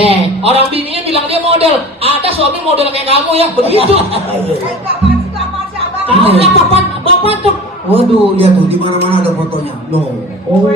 Orang bininya bilang dia model. Ada suami model kayak kamu ya, begitu. Kapan sih abang? Tahu kapan bapak tuh? Waduh, lihat tuh di mana-mana ada fotonya. No. Oh.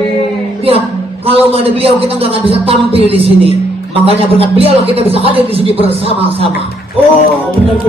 Lihat, kalau nggak ada beliau kita nggak akan bisa tampil di sini. Makanya berkat beliau kita bisa hadir di sini bersama-sama. Oh, benar.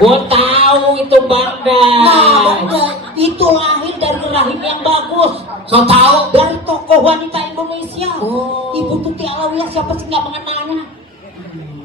Gua tahu itu Bangga. Nah, Bangga. Itu lahir dari rahim yang bagus. So tahu? Dari tokoh wanita Indonesia. Oh. Ibu Tuti Alawiyah, siapa sih nggak mengenalnya?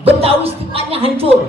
Betawi stigmanya hancur.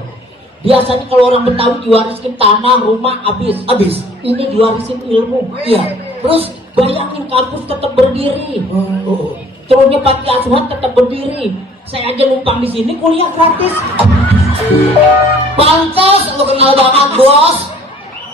Biasanya kalau orang Betawi diwariskan tanah, rumah, habis. Ini diwarisin ilmu. Iya. Terus bayangin kampus tetap berdiri. Oh. Turunnya panti asuhan tetap berdiri. Saya aja numpang di sini kuliah gratis. Pantas lu kenal banget bos.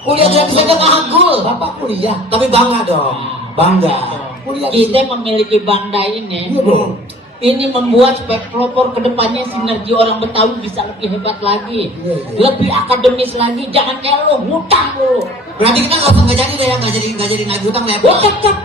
Kuliah gratis aja ngagul. Bapak kuliah, tapi bangga dong. Bangga. Kuliah di Kita memiliki Bangga ini. Iya dong. Ini membuat supaya pelopor kedepannya sinergi orang Betawi bisa lebih hebat lagi, Iya. lebih akademis lagi. Jangan kayak lo ngutang dulu. Berarti kita nggak jadi deh ya, nggak jadi nagih utang ya. Gue cek.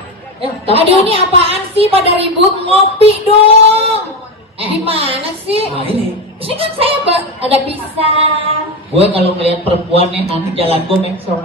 Aduh ini apaan sih pada ribut ngopi dong? Gimana sih? Nah ini. Ini kan saya ada pisang. Gue kalau ngeliat perempuan nih nanti jalan gue mengsong.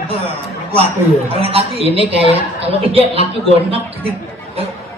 Kuat. Kalau kaki. Ini kayak kalau lihat laki gue enak.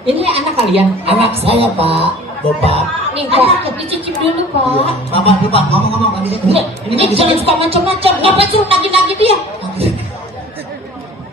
Ini anak kalian? Anak saya pak, bapak. Nih Pak, dicicip dulu Pak. Bapak lupa ngomong nggak bisa. Ini jangan suka macam-macam. Ngapain suruh nagi-nagi dia?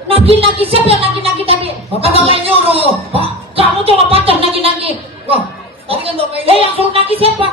Nagi-nagi siapa yang nagi-nagi tadi? Bapak bapak yang nyuruh, pak. Kamu coba pacar nagi-nagi. Wah, tadi kan bapak Yang suruh nagi siapa?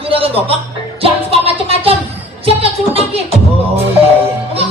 juragan bapak. Jangan suka macam-macam. Siapa yang suruh nagi? Oh iya.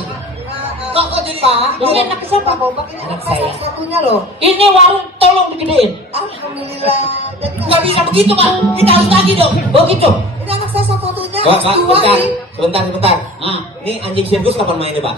Kok jadi Pak, Ini anak siapa? Bobak ini anak saya satunya loh. Ini warung tolong digedein. Alhamdulillah. Jadi nggak bisa begitu pak. Kita harus lagi dong. Oh gitu. ini anak saya satu-satunya. Pak, Mas dua nih. sebentar. Nah, Ini anjing sirkus kapan mainnya, Pak?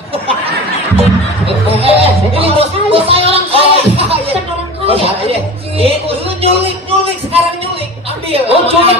Ini bos saya orang kaya. kan orang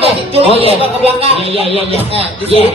deh. Culik Oh iya. ke belakang. Iya.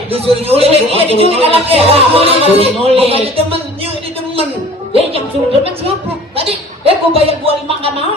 Disuruh nyulik. Iya diculik anaknya. Suruh nyulik. Bukan demen, ini demen. Yang suruh demen siapa? Tadi Gua bayar 25 nggak mau.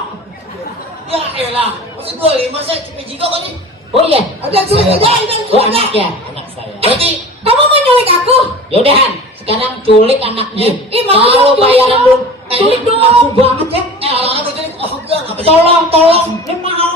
ya elah. Maksud gua 5 saya cepet jigo kali. Oh iya. Ada sulit aja ini. Oh anak ya, anak saya. Berarti Kamu mau nyulik aku? Yaudah Han, sekarang culik anaknya. Ih, mau Kalau dong, bayaran culik belum, dong. Culik dong. Aku banget ya. orang berculik oh enggak apa Tolong, dia mau.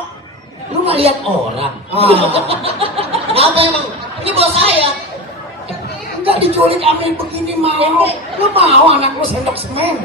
Lu nggak lihat orang. Kenapa emang? Ini bos saya. Enggak diculik ambil begini mau. Lu mau anak lu sendok semen?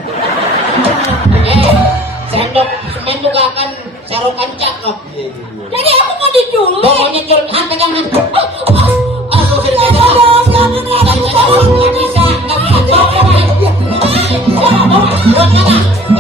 Sendok semen juga akan serokan cakep. Jadi aku mau diculik. Pokoknya culik, Han pegang Han. Aku sini pegang. Nggak bisa. Bawa.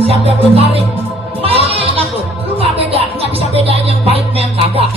Siapa yang lu tarik? Anak lu. Lu nggak beda, nggak bisa bedain yang baik sama yang kagak.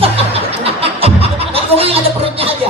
Pokoknya ada perutnya aja.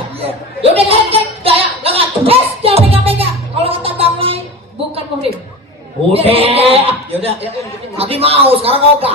Yaudah kan, Daya, jangan. Jangan pegang-pegang. Kalau kata Bang Lai, bukan muhrim. udah. Yaudah, ya. Tadi mau, sekarang ogah.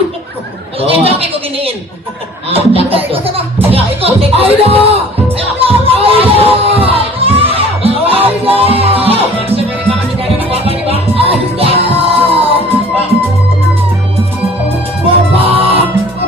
Cocok aku giniin. Nah, cakep tuh. Ya, ikut. Aida!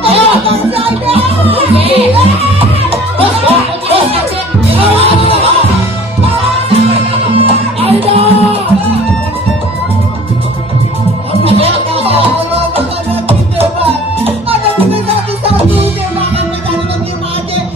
Ayo.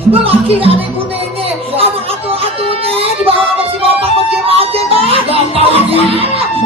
Laki adikku ini, anak atu-atunya dibawa sama si bapak pergi aja, Bang. Gak tahu diri.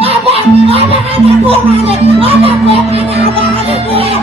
Abang anakku mana? Anakku yang mana? Abang anakku ya.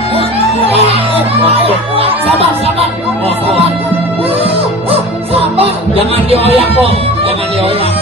Sabar. Jangan dioyak kok, jangan dioyak.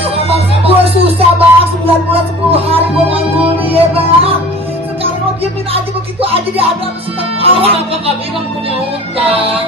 Gue susah Bang, 9 bulan 10 hari gue nganggur dia Bang. Sekarang lo diemin aja begitu aja dia ada sama si awak. Kenapa gak bilang punya utang?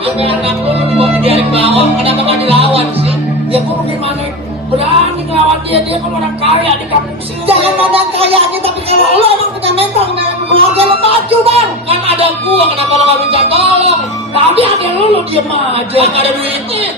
Sampai anak lu dibawa dibiarin bawang, kenapa gak dilawan sih? Ya kok bagaimana berani ngelawan dia kan orang kaya di kampung sini. Jangan mandang kayanya, tapi kalau lo emang punya mental, keluarga lo maju Bang. Kan ada gua, kenapa lo gak minta tolong? Tadi ada lu diem aja. Kan ada duitnya.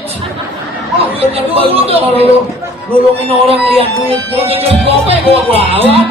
Oh, lihat dulu dong kalau lu nolongin orang lihat duitnya. Lu jujur gope, gua lawan.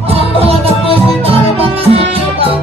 Ambil anak gue kita banget sih Bang.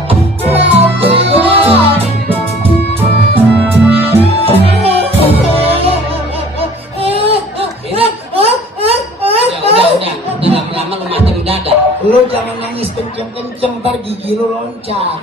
Udah lama-lama lu mata lu dada. Lu jangan nangis kenceng-kenceng, ntar gigi lu loncat.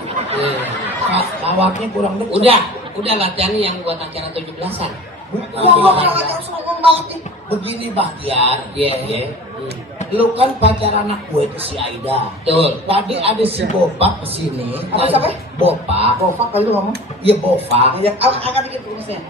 Kawatnya kurang dekat. Udah latihannya yang buat acara 17-an. Ngomong aja ngomong banget nih. Begini Bahtiar, Iya. lu kan pacar anak gue itu si Aida. Betul. Tadi ada si Bopak kesini. Apa siapa? Bopak. Bofak kali lu ngomong. Iya Bopak. Yang angkat dikit tulisnya.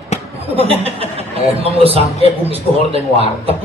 Emang lu sampai bungkus hordeng warteg.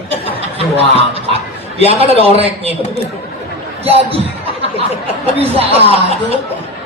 Lu angkat. Dia kan ada oreknya. Jadi bisa aja.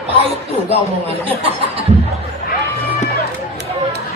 Pahit juga omongannya.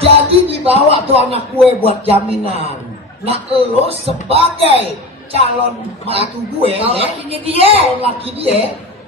Jadi dibawa tuh anak gue buat jaminan. Nah lo sebagai calon mantu gue, Kalau ya, lakinya dia. calon laki dia,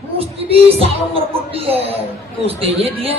mesti bisa lo ngerebut dia. Mestinya dia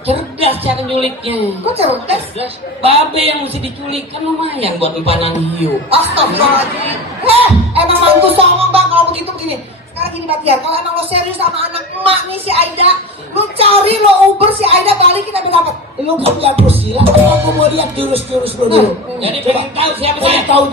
cerdas cara nyuliknya. Kok cerdas? Babe yang mesti diculik kan lumayan buat empanan hiu. Astagfirullahaladzim. Emang mantu songong Bang kalau begitu begini. Sekarang gini Batiar, kalau emang lo serius sama anak emak nih si Aida, lo cari lo Uber si Aida balik kita berdapat. Lo kan jago silat, kalau gue mau lihat jurus-jurus lo dulu. Jadi pengen tahu siapa saya? Tahu.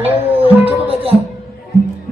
Oh, coba baca.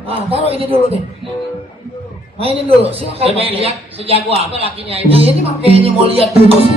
Ah, taruh ini dulu deh. Mainin dulu, silakan. Dia pengen lihat sejago apa lakinya ini. Ini makanya mau lihat dulu sih.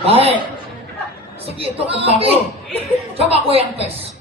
Baik, segitu kembang lo. Coba gue yang tes.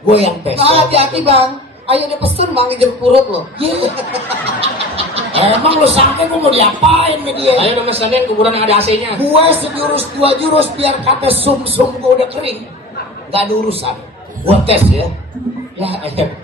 Gue yang tes. Bang, hati-hati bang. Ayo dia pesen bang, ngejer perut lo. Emang lu sangka gue mau diapain sama dia? Ayo dong mesenin kuburan yang ada AC-nya. Gue sejurus 2 jurus biar kata sum-sum gue udah kering. Gak ada urusan. Gue tes ya.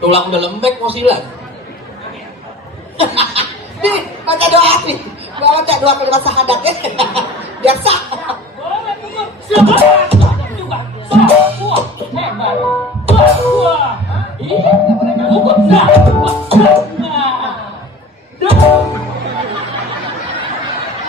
Tulang udah lembek mau silat. Nih, baca doa nih. Gua baca 2 kalimat syahadat ya. Biar sah.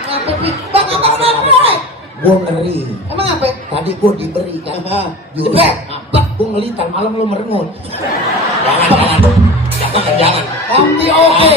Ngapa nih? Bang, apa kenapa? Gue ngeri. Emang apa? Tadi gue diberi kan. Jebret. Gue ngelitar malam lu merengut. Jangan. Tapi oke.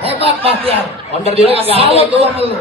Hebat Bahtiar. Onder dia kagak ada Salut itu. gua sama lu.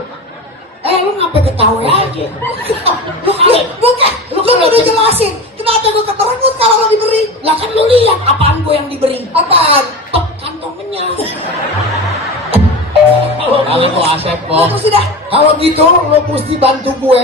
Lu ngapa ketawa aja? Bukan, lu kan udah jelasin. Kenapa gue keterengut kalau lo diberi? Lah kan lu lihat apaan gue yang diberi. Apaan? Tok kantongnya. Jangan tuh Asep kok. Itu sudah. Kalau gitu lo mesti bantu gue.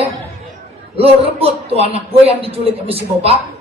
Lo rebut tuh anak gue yang diculik sama si Bopak.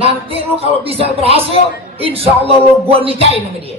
Nanti lo kalau bisa berhasil, insya Allah lo gue nikahin sama dia.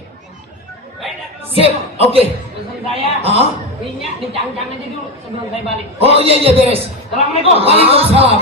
Sip, oke. Pesan saya, Hah? minyak dicangcang aja dulu sebelum saya balik. Oh iya beres. Assalamualaikum. Waalaikumsalam.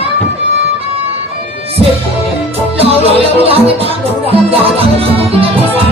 Sip. Ya Allah, ya mudah-mudahan bang. Mudah-mudahan kita bisa.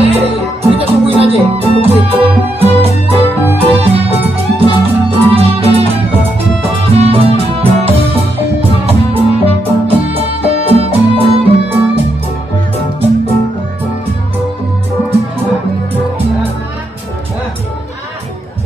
Kita tungguin aja. Tungguin.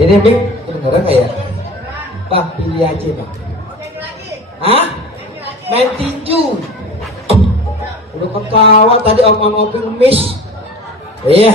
Ini Bing, kedengeran nggak ya? Bang, pilih aja bang. Hah? Main tinju. Udah ketawa tadi om Opi ngemis. Iya.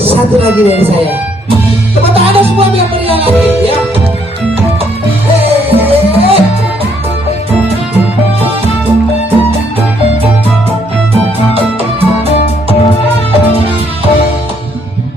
Satu lagi dari saya. Tepuk tangan semua biar meriah lagi ya. Hey.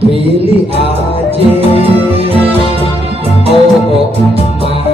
Pilih aja. Oh emak.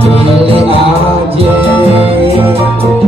Pilih aja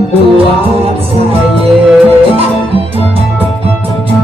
buat saya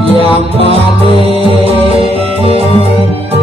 yang mana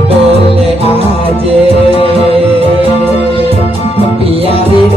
boleh aja biarin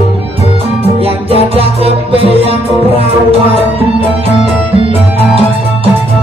yang janda apa yang rawat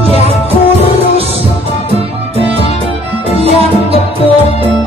yang kurus yang gemuk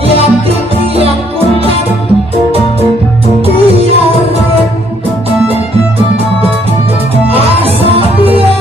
yang tinggi yang kuat biarin asal dia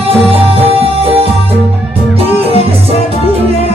sedia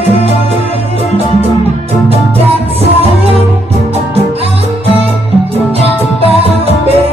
dan sayang anaknya babe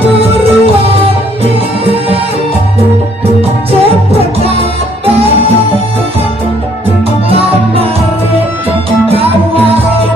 buruannya cepet lamarin kawan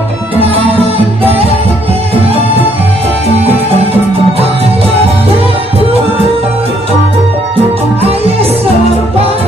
ayo sempat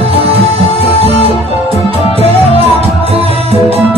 kelamaan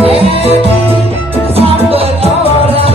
ini sambil orang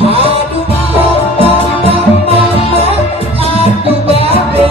aduh mama aduh babe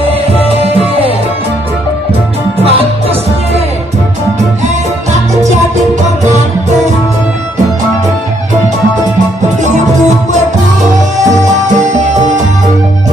pantasnya enak jadi pengantin duduk berdua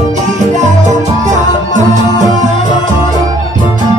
di dalam kamar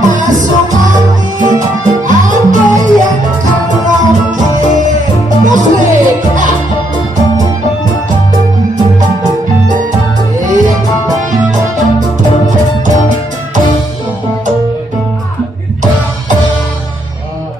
masuk angin ada yang kerokin musik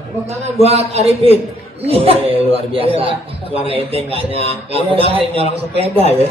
Tepuk tangan buat Arifin. Luar biasa. Suara ente nggak nyangka. Udah sering nyolong sepeda ya.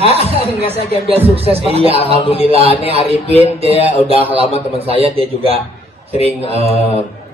Enggak saya gembel sukses pak. Iya, alhamdulillah. Nih Arifin dia udah lama teman saya. Dia juga sering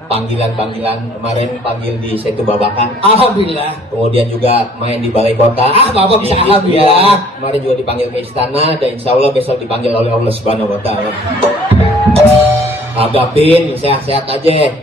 panggilan-panggilan. Kemarin panggil di Setu Babakan. Alhamdulillah. Kemudian juga main di Balai Kota. Bapak bisa Iya, alhamdulillah. Kemarin juga dipanggil ke istana dan insya Allah besok dipanggil oleh Allah Subhanahu Wa Taala. Agapin, sehat-sehat aja.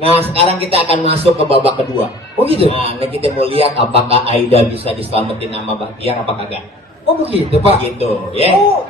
Nah, sekarang kita akan masuk ke babak kedua. Oh gitu? Nah, ini kita mau lihat apakah Aida bisa diselamatin sama Bahtiar apa kagak. Oh begitu Pak? Gitu, ya. Oh.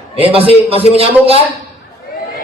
Masih menyambung kan?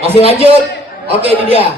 Masih lanjut? Oke, ini dia.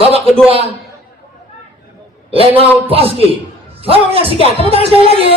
Babak kedua. Lenong Paski. Selamat menyaksikan, tepuk tangan sekali lagi.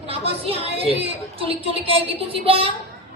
Kenapa sih Aidi culik-culik kayak gitu sih bang?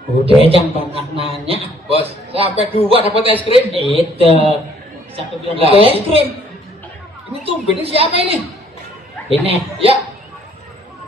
Udah jangan banyak nanya. Bos, sampai 2 dapat es krim. Itu sampai bilang Lah, es krim. Ini tumben ini siapa ini? Ini Ya,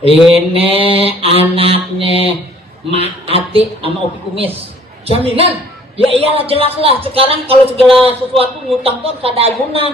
ini anaknya Mak Ati sama Opi Kumis. jaminan. Ya iyalah jelas lah. Sekarang kalau segala sesuatu ngutang tuh harus ada guna.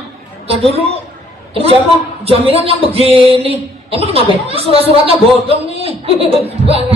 Tadi dulu. Kenapa? Jaminan yang begini. Emang kenapa? Surat-suratnya bodong nih. Kurang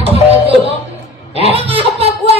apa gua?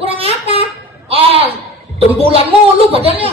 Kurang apa? Ah, dempulan mulu badannya.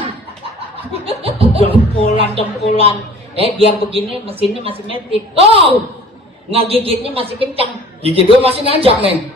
Dempulan. Biar begini mesinnya masih metik. Oh, Ngegigitnya masih kencang. gigi dua masih nanjak, Neng.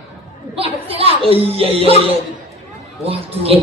Masih lah. Oh, iya. Waduh. Oke.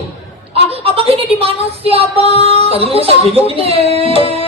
Abang ini di mana sih abang? Tadi Aku saya bingung takut ini. deh.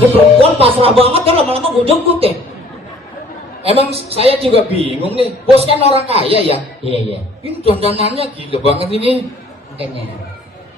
Ini perempuan pasrah banget kan lama-lama gue jemput deh. Emang saya juga bingung nih. Bos kan orang kaya ya. Iya. Ini dandanannya gila banget ini. Makanya.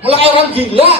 Malah kayak orang gila.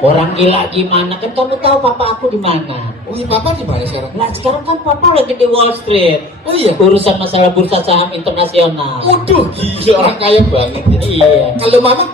Orang gila gimana? Kan kamu tahu papa aku di mana? Oh iya, papa di mana sekarang? Nah sekarang kan papa lagi di Wall Street. Oh iya. Urusan masalah bursa saham internasional. Waduh, gila orang kaya banget. Iya. Kalau mama?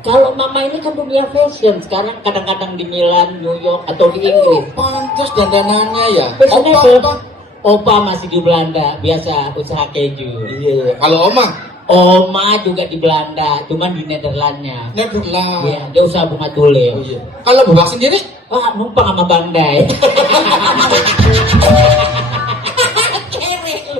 Kalau mama ini kan dunia fashion. Sekarang kadang-kadang di Milan, New York, atau di Inggris. Pantes dandanannya ya. Fashionable. Opa. Opa masih di Belanda, biasa usaha keju. Iya. Kalau oma? Oma juga di Belanda, cuman di Nederlandnya. Nederland. Iya, dia usaha bunga tulip. Oh iya. Kalau bapak sendiri? Wah, numpang sama Bang Dai.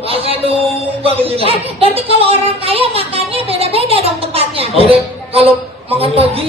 Masa numpang gila. Berarti kalau orang kaya makannya beda-beda dong tempatnya. Beda kalau makan pagi,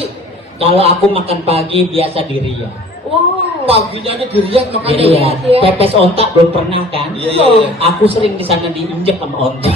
Kalau aku makan pagi biasa di Ria. Wow. paginya aja dirian Di makannya. Ria. ya. Pepes ontak belum pernah kan? Iya. Aku sering di sana diinjek sama ontak.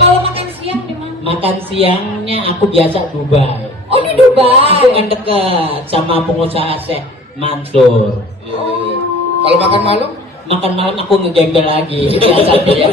Kalau makan siang di mana? Makan siangnya aku biasa Dubai. Oh di Dubai. Aku kan dekat sama pengusaha Syekh Mansur. Iya. Kalau makan malam? Makan malam aku ngegembel lagi. Biasa dia.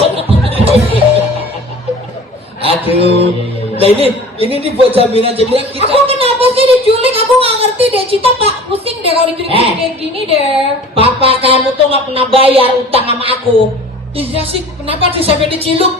Aduh. Nah ini nih buat jaminan kita. Aku kenapa sih diculik? Aku nggak ngerti deh. Cita pak pusing deh kalau diculik kayak gini deh. Papa kamu tuh nggak pernah bayar utang sama aku. Iya sih, kenapa dia sampai diciluk?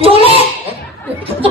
Culik.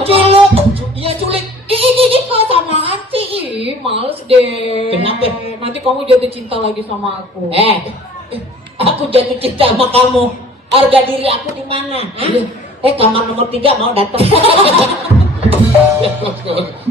Ciluk. Iya culik. Ih kok samaan sih? Ih males deh. Kenapa? Nanti kamu jatuh cinta lagi sama aku. Aku jatuh cinta sama kamu. Harga diri aku di mana? Hah? Kamar nomor 3 mau datang.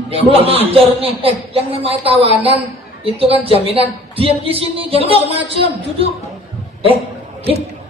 Belum ajar nih. Yang namanya tawanan itu kan jaminan. Diam di sini, jangan Duduk. macam-macam. Duduk.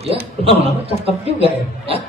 Ya. Lama-lama cakep juga ya. Hah?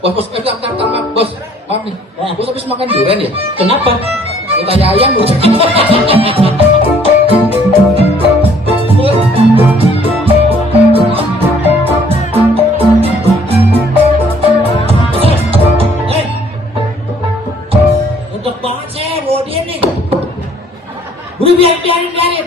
Bos, bentar, bos. Maaf nih. Bos habis makan durian ya? Kenapa? Kita ayam bos. Untuk banget saya bawa dia nih. Udah biarin.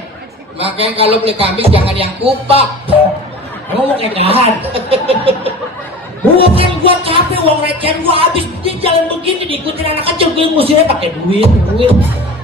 Makanya kalau beli kambing jangan yang kupak. Emang mau kegahan? Bukan gua capek, uang recehan gua habis. Dia jalan begini diikutin anak kecil, gue ngusirnya pakai duit. Lu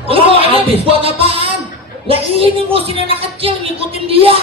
Kalau habis, buat apaan? lah ini ngusir anak kecil ngikutin dia.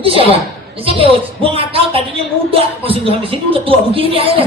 Ini siapa? Serius, gua nggak tahu tadinya muda, pas udah di sini udah tua begini aja.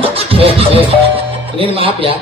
Ini maaf ya.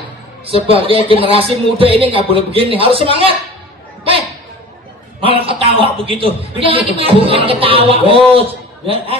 Sebagai generasi muda ini nggak boleh begini, harus semangat. Malah ketawa begitu. Jangan dimarahin. Bukan ketawa, bos.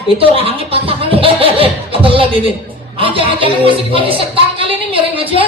Itu rahangnya patah kali. Ketelan ini. Jangan-jangan masih setang kali ini miring aja.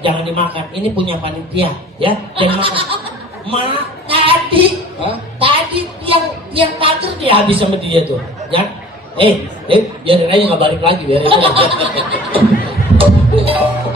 Jangan dimakan. Ini punya panitia, ya. Jangan makan. Tadi yang pagar dia habis sama dia tuh. Ya. Biarin aja nggak balik lagi, biarin aja.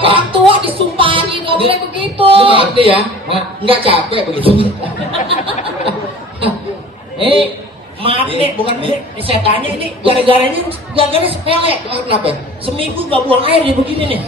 Orang tua disumpahin nggak boleh begitu. Ini maaf nih ya, nggak capek begitu. Maaf nih, bukan nih, saya tanya ini gara-garanya sepele. Kenapa? Seminggu gak buang air dia begini nih.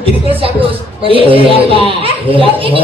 Ini terus siapa? Ini siapa? Yang ini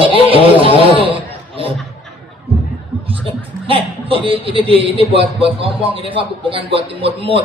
Ini buat ngomong, ini mah bukan buat imut-imut.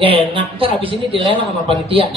Gak enak, ntar abis ini dilelang sama panitia.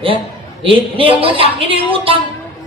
Ya, ini yang utang,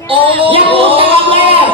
Oh. yang utang bayar.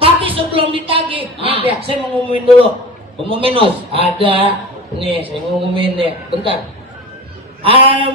Tapi sebelum ditagih, maaf ya, saya mau ngumumin dulu. Umumin Nos. Ada, nih saya ngumumin nih, bentar.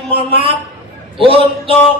Mohon maaf untuk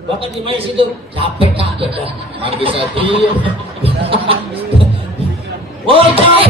Bapak di mana situ? Capek kak. Mandi satu. Untuk,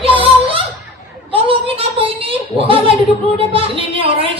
Ya Allah, tolongin apa ini? Wah. Bapak duduk dulu deh Pak. ini orangnya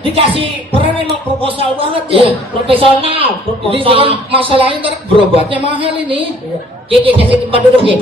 dikasih peran emang proposal banget ya. Iya. Profesional, Jadi kan masalahnya ntar berobatnya mahal ini. Jadi kasih tempat duduk ya.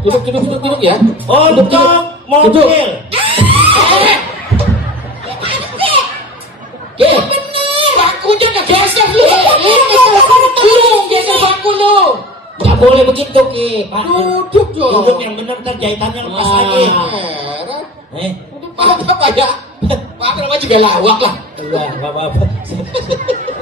Duduk ya. Untuk mobil. Bakunya kegeser lu. Lu geser baku lu. Gak boleh begitu Ki. Pak, Duduk dong. duduk yang benar ntar jahitannya lepas lagi. Heran. Apa ya? Pak namanya juga lawak lah. Enggak apa-apa.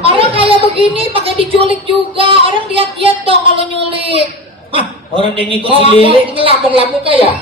Orang kayak begini pakai diculik juga. Orang lihat-lihat dong kalau nyulik. Hah, orang yang ngikut Kok sendiri. ngelambung-lambung kayak?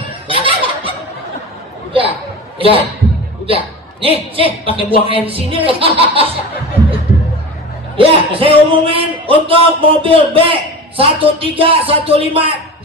Udah. Nih, pakai buang air di sini lagi. Ya, saya umumin untuk mobil B 131539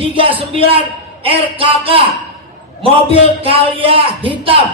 RKK, mobil Kalia hitam,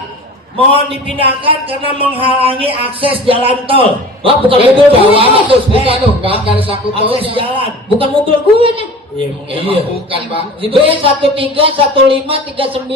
mohon dipindahkan karena menghalangi akses jalan tol. Wah, bukan mobil gue. Terus bukan tuh, enggak ada sakut Akses jalan. Bukan mobil gue nih. Iya. Bukan, Pak. B1339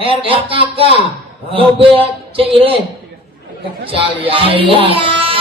RKK Ah. mobil Cile. Calia.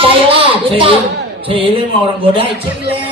Caila hitam. Cile mau orang godai Cile.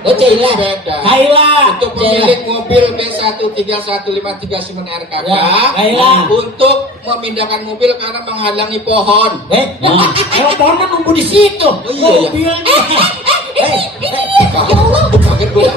Oh Cila. Beda. Kaila. Untuk pemilik mobil B131539 RKK Ya, Kaila. untuk memindahkan mobil karena menghalangi pohon. Emang pohon kan nunggu di situ. iya, iya. Mobilnya. Kaget gue.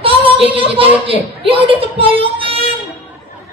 Tolongin Kiki, apa? tolong, Ki. Dia udah kepoyongan.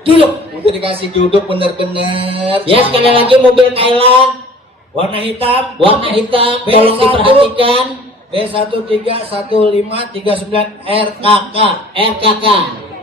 Duduk. Udah dikasih duduk bener-bener. Ya sekali lagi mobil Kaila Warna hitam. warna hitam, B1. tolong diperhatikan. B131539 RKK. RKK,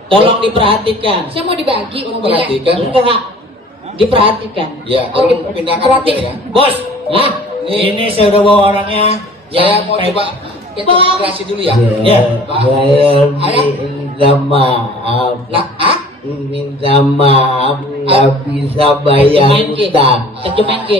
tolong diperhatikan. Saya mau dibagi mobilnya. Perhatikan. Enggak, diperhatikan. Ya, Oh, tolong pindahkan mobil ya. Bos, Nah, ini saya udah bawa orangnya. Saya mau Sampai- coba integrasi dulu ya. Ya. Ayah. minta maaf, Nah, nggak bisa bayar terjemahin Ki. utang. Terjemahin Ki.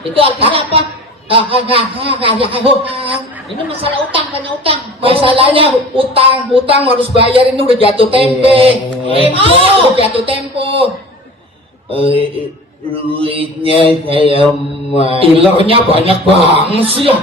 Itu artinya apa? Ini masalah utang, banyak utang. Masalahnya utang harus bayar, ini udah jatuh tempe. Udah jatuh tempo. Duitnya saya mau. Ilernya banyak banget sih ya.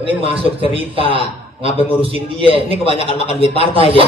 Ini masuk cerita. Ngapain ngurusin dia? Ini kebanyakan makan duit partai dia.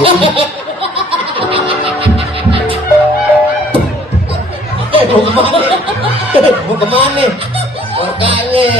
Mau kemana? Mau kemana? Makanya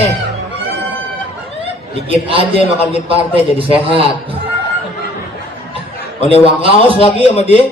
dikit aja makan duit partai jadi sehat. Oh, ini uang kaos lagi sama dia.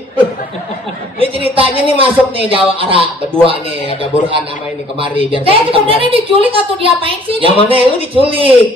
Ini ceritanya nih masuk nih Jawa Ara berdua nih, ada Burhan sama ini kemari biar Saya berantem, sebenarnya diculik atau diapain sih? Yang mana lu diculik?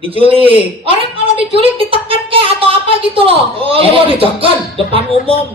Diculik. Orang kalau diculik ditekan kayak atau apa gitu loh. Oh, lu mau ditekan? Depan umum,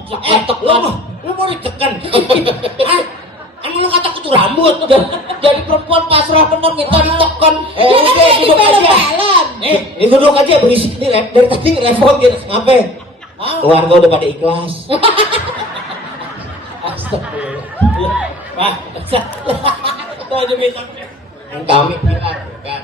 Lu mau ditekan? Hah? Emang lu kata kutu rambut? jadi perempuan pasrah bener minta ditekan. Dia kan Udah kayak duduk aja. dipelem-pelem. Ini duduk aja berisik nih, dari tadi repot gitu. Ngapain? Keluarga udah pada ikhlas. Astagfirullah. Pak, itu aja minta. Kami bilang kan.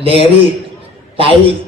Dari tai.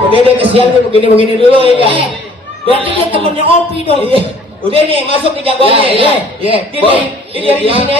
Udah kesian nih begini-begini dulu ya. Berarti dia temennya Opi dong. Iya. Udah nih masuk nih jagoannya Ya, ya. ya. Dia biarin di sini aja.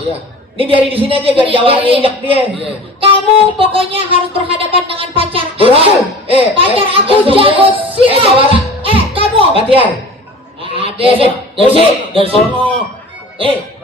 Iya. Ini biarin di sini aja biar jawabannya injak dia. Iya. Kamu pokoknya harus berhadapan dengan pacar aku. Burhan, Pacar aku langsung jago ya. silat. Jawara. Kamu. Batiar. ada. Dari sono.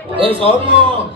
Dari sono.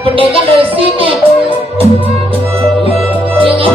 Pendekar dari sini. Iya kan?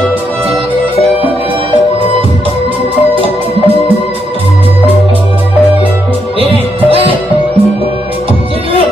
Sini.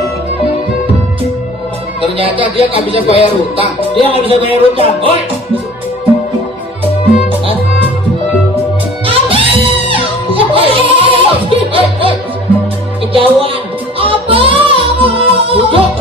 Ternyata dia nggak bisa bayar hutang. Dia nggak bisa bayar utang. Oi. Kejauhan. Duduk.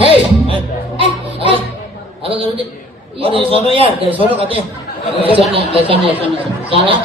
Hei. Apa kalau dia? Oh dari sono ya, dari sono katanya. Dari sana. Salah.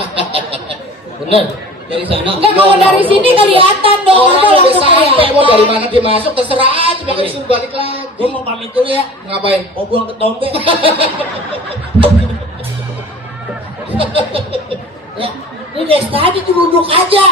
Bener. Dari sana. Enggak, kalau dari sini kelihatan dong. Orang Masa udah langsung sampai kelihatan. mau dari mana dia masuk terserah aja, makanya suruh balik lagi. Gue mau pamit dulu ya. Ngapain? Mau buang ke dombe. Ya, ini dari tadi tuh duduk aja.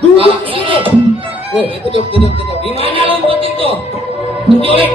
Duduk di sini. Duduk. Di mana lo umpetin tuh? Penculik.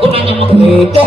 Gue nanya sama kita.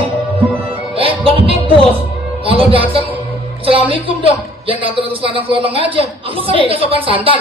Bukan nebus. Kalau datang, assalamualaikum dong. Jangan datang terus selonong aja. Lu kan punya sopan santan.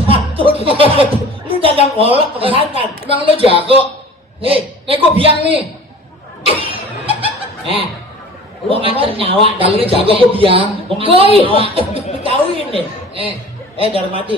Santun. Lu dagang kolak pakai santan. Emang lo jago? Nih gue biang nih. Lu nganter nyawa. Kalau ini jago gue biang. Gue nganter nyawa. Dikawin nih. Darmadi.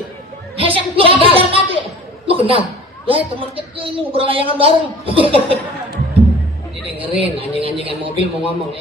Lu kenal? Darmadi. Lu kenal? Ya teman kecil ini berlayangan bareng. Ini dengerin anjing-anjingan mobil mau ngomong.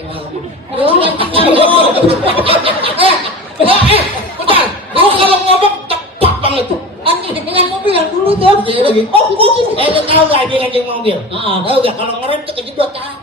Bentar. Lu kalau ngomong tepat banget tuh. Anjing mobil yang dulu tuh. Lu tahu gak anjing mobil? Tahu gak kalau ngerem tuh kejedot ah.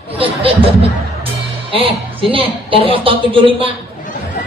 Sini, termos tahun 75.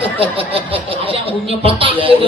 Ada yang bunyi petak gitu.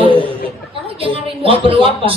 Kamu jangan rindu. Mau perlu apa?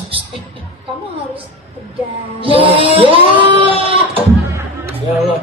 Kamu harus tegas. Ya Allah.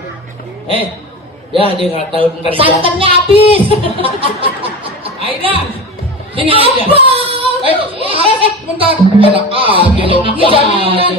Ya dia nggak tahu tentang Santannya habis. Aida. Sini Aida. Bentar. Enak aja lo. Jaminan.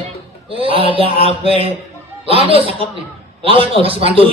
ada apa? Lawan Cakep nih. Lawan Us. kasih pantun.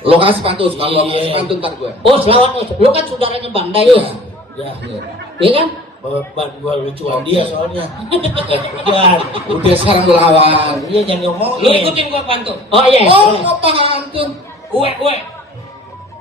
Lo kasih pantun. Kalau Iya. kasih pantun ntar gue. Us, lawan Us. Lu kan saudaranya Bandai. Ya, Iya kan? beban gua lucuan dia soalnya. Bukan. Udah sekarang lo lawan. Iya jangan ngomong. Lu ikutin gua pantun. Oh iya. Oh, nggak pantun. Uwe.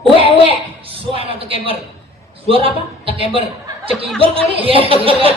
Uwe. Suara tekeber. Suara apa? Tekeber. Cekiber kali. Iya, gitu kan.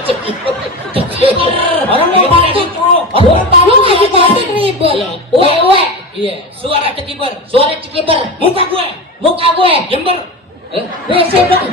Orang mau pantun. Orang Lu pantun ngasih aja. pantun ribet. Iya. Uwe. Iya, suara tekeber. Suara cekiber. Muka gue. Muka gue. Jember. WC bang.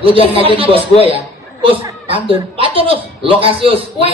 Lu jangan ngajakin bos gue ya. Us, pantun. Pantun Us. Lo kasih us. Uwe.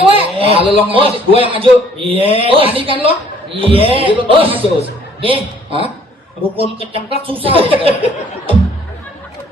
Kalau lo nggak ngasih, gue yang maju. Iya. Berani kan lo? Iya. Jadi lo Us. ngasih us. Nih, Hah? rukun kecemplak susah.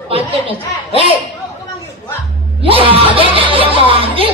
Pantun Us. Ya. Ada yang manggil.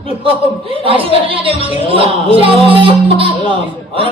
Belum. Sebenarnya ada yang manggil gua. Siapa yang mau? Belum.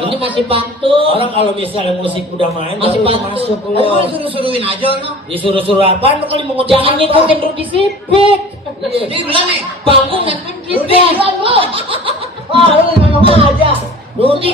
Ini masih pantun. Orang kalau misalnya musik udah main Masih baru pantun. masuk Lu keluar. suruh-suruhin aja lo. Disuruh-suruh apaan lu kali mau ngecek Jangan apa? ngikutin Rudi Sipit. Ini duluan nih. Panggung ngikutin kita. Lu ngomong aja. Rudi.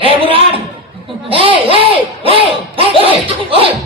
Burhan.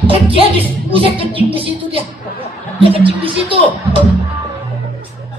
Kencing di, bisa kencing di situ dia. Dia kencing di situ.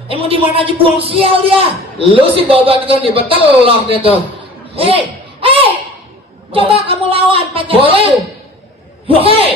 Emang di mana aja buang sial dia? Lu sih bawa kita di betelok dia tuh. Coba kamu lawan pacar Boleh. aku. Hei,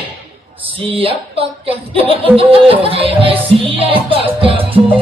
siapakah kamu? Hai, siapa kamu?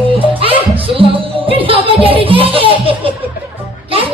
Selalu. Kenapa jadi gini? Kan?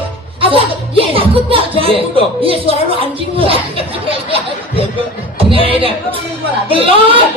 Apa? Dia takut gak? Takut dong. Iya suara lu anjing lu. Ini Aida. Belum.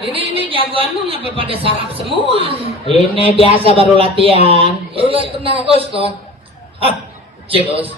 Ini jagoan lu ngapa pada sarap semua? Ini biasa baru latihan. Lu lihat tenang, us toh. Cek us.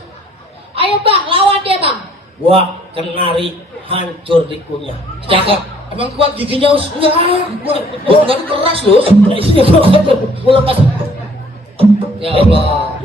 Ayo bang, lawan dia bang. Gua kenari hancur di kunyah. Cakep. Emang kuat giginya us? Enggak. Gua enggak keras lu. Gua lepas. Ya Allah.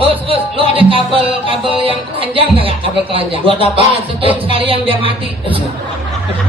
Us, lu ada kabel yang telanjang nggak? Kabel telanjang. Buat apaan? Setrum sekalian biar mati.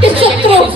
Disetrum.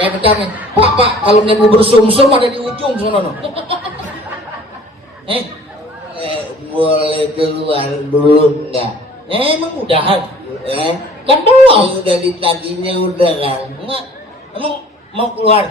Bentar nih. Pak, kalau mau bersumsum ada di ujung sana no. Boleh keluar dulu enggak? Emang udahan? Kan belum. Udah ditaginya udah kan. Enggak. Emang mau keluar?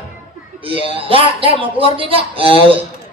Iya. Gak, mau keluar juga.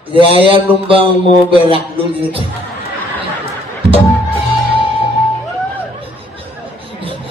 Saya numpang mau berak dulu.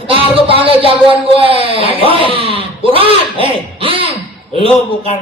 Ntar lu panggil jagoan gue. Hoi. Burhan. Lo bukan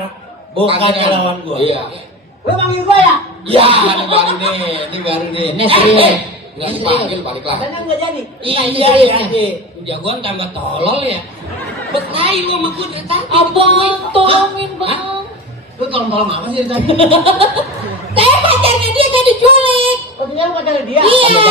lawan gua. Iya. Lu manggil gua ya? Ya, ini baru nih. Ini serius. Nggak dipanggil, balik lah. Dan nggak jadi. Iya. Jagoan tambah tolol ya. Berkelahi lu sama gue dari tadi. Abang, tolongin bang. Lu tolong apa sih dari tadi? Saya pacarnya dia saya diculik. Oh, dia pacarnya dia? Iya.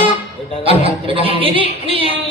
Ini yang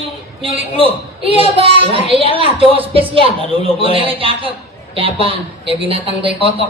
nyulik lu. Iya bang. Nah, iyalah cowok spesial. Nah dulu Modelnya gue. cakep. Kayak apaan? Kayak binatang tai kotok.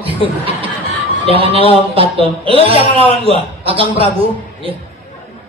Jangan lompat dong. Lu jangan lawan gua. Kakang Prabu. Iya.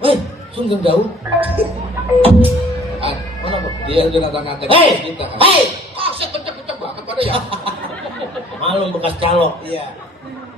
Woi, sungguh jauh. Mana bu? Dia udah ngata-ngatain kita. Hei. Saya kenceng-kenceng banget pada ya. Malu bekas calok. Iya.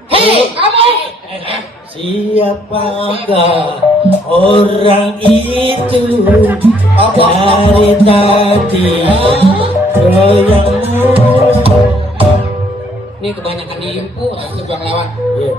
Hei, kamu. Siapakah orang itu dari tadi goyangmu? Ini kebanyakan diimpus. Sebang lawan. Iya.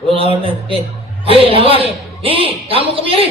Lu lawan deh. Oke. Hei, lawan. Nih, kamu kemiri.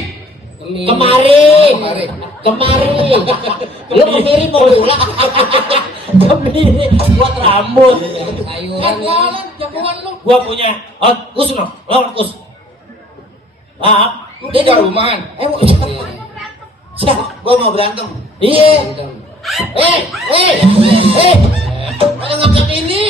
Kemari. Lu kemiri mau pulang. Kemiri buat rambut. Sayuran. Jagoan lu. Gua punya. Oh, Kus no. Lawan Kus. Lu tiga rumahan. Siapa? Gua mau berantem. Iya. Pada ngangkat ini.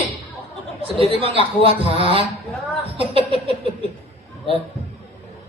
Sendiri mah nggak kuat, Han.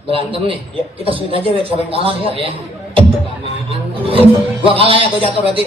Berantem nih. Ya, kita suit aja biar siapa yang kalah ya. Ya. Kelamaan. Gua kalah ya, gua jatuh berarti.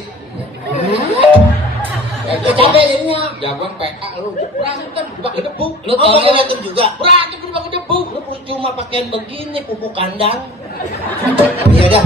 Capek jadinya. Jagoan PA lu. Berantem pakai debu. Lu Oh, pakai tolong. berantem juga. Berantem pakai debu. Lu cuma pakaian begini pupuk kandang. Iya dah.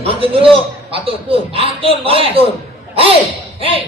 Mantun dulu. Patut. Pantun boleh. Pantun. Hei, Hei.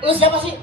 lu siapa sih?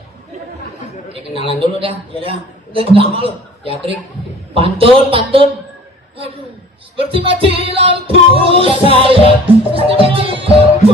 Ya kenalan dulu dah. Iya dah. Udah lama lu. Jatrik. Pantun. Seperti mati lampu. Saya. Seperti mati lampu.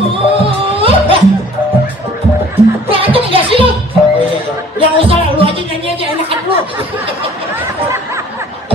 Berantem nggak sih lu? Yang usah lu aja nyanyi aja enakan lu.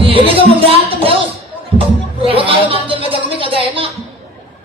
Ini gua mau berantem, Daus. Gua kalau Berantem. mantun megang mic agak enak.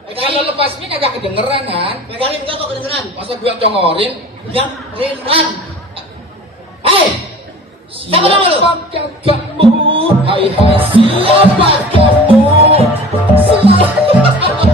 Kalau lepas mic agak kedengeran, Han. Megangin enggak kok kedengeran. Masa gua congorin? Yang ringan. Hei. Siapa nama lu? Siapakah kamu? Hai siapa kamu? Stop.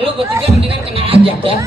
Lu bertiga mendingan kena ajak dah.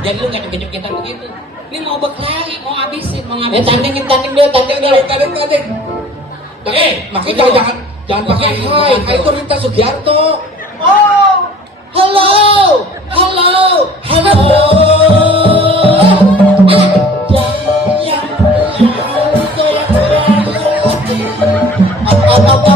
Dan lu gak dikejut-kejutan begitu. Ini mau berkelahi, mau habisin. Tanding dulu. Tading. Makanya jangan pakai hai. Hai itu Rita Sugiarto. Halo.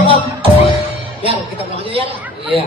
Up. Ya, kita pulang aja ya. Iya.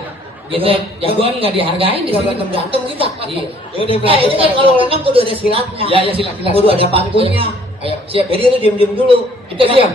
Gitu jagoan gak dihargain di Kita sini. berantem kita. Iya. Ya udah berantem. Ini kan kalau renang kudu ada silatnya. Ya silat. Kudu ada pantunnya. Ayo, siap. Jadi lu diem dulu. Kita diam.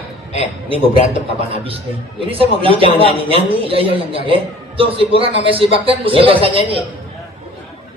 Ini mau berantem kapan habis nih? Ini saya mau berantem. Jangan nyanyi-nyanyi. Iya yang jago. Tuh si Buran namanya si Bakten mesti Ya bisa nyanyi.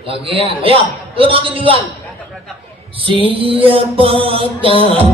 Lagian. Ayo, lu mantun duluan. Siapakah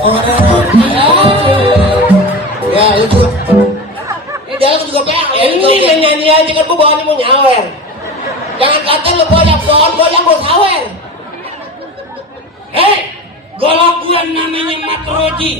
orang Ya, lu juga. Ini dalam juga PA. ini menyanyi aja kan gua bawaannya mau nyawer. Jangan kata lu goyang gua sawer. Hei, golok gue namanya Matroji.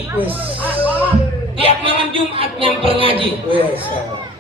Tiap malam Jumat nyamper ngaji.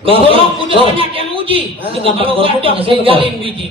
Golok udah banyak yang uji. Kalau gacok tinggalin biji.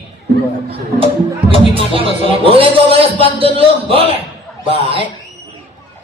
Biji mata nggak salah. Boleh gua balas pantun lu? Boleh. Baik.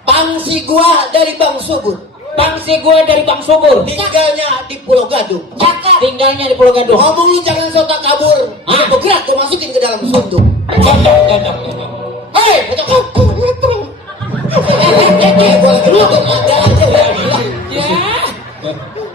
Pangsi gua dari Bang Subur. Pangsi gue dari Bang Subur. Tinggalnya di Pulau Gadung. Cakap. Tinggalnya di Pulau Gadung. Ngomong lu jangan sontak kabur. Hah? Bergerak gua masukin ke dalam sunduk. Cocok. Hei, gua lagi nonton ada aja udah gila. Ya.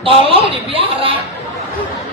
Tolong dipiara.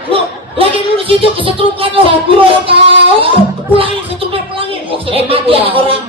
Lu lagi lu di situ kesetrupan lu. Tahu. Pulangin kesetrupan pulangin. Mati anak orang.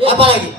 Apa lagi?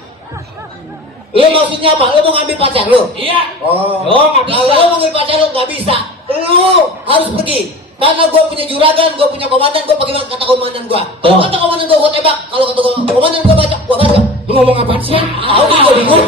Lu maksudnya apa? Lu mau ngambil pacar lu? Iya. Oh. Oh, nggak bisa. Kalau lu mau ngambil pacar lu nggak bisa. Lu harus pergi. Karena gue punya juragan, gue punya komandan, gue pakai kata komandan gue. Kalau kata komandan gue tembak, kalau kata komandan gue baca, gue baca. Lu ngomong apaan sih? Tahu gue bingung.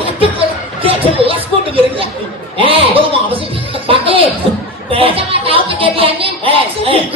Gak jelas gue dengerinnya. Gue ngomong apa sih? Pakai. Masa nggak tahu kejadiannya?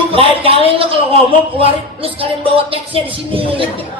Lain kali lu kalau ngomong keluarin, lu sekalian bawa teksnya di sini.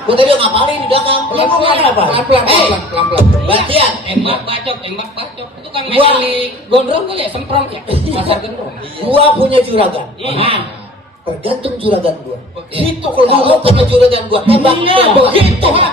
Gue tadi ngapalin di belakang. Pelan-pelan apa? Pelan-pelan. Batian. Tembak bacok. Itu kan main di gondrong kali ya, semprong ya. Pasar gondrong. Gua punya juragan. Nah, Tergantung juragan gua. gitu Kalau punya juragan gua tembak. Iya, tembak. begitu ha.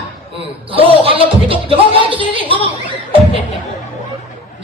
Tuh kalau begitu ngomong itu sini ngomong.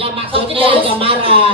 Nggak maksudnya agak marah.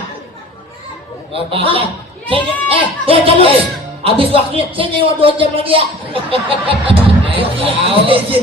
Jangan. Habis waktunya, saya nyewa 2 jam lagi ya.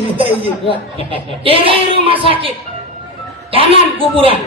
Minta izin. Ini rumah sakit. Kanan kuburan.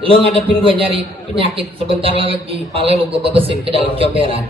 Lu ngadepin gue nyari penyakit, sebentar lagi pale lu gue bebesin ke dalam comberan.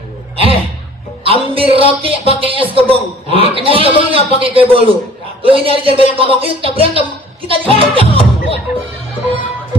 Ambil roti pakai es kebong. Ah, Es kebongnya pakai kue bolu. Lu ini hari jangan banyak ngomong. Yuk kita berantem. Kita di berantem.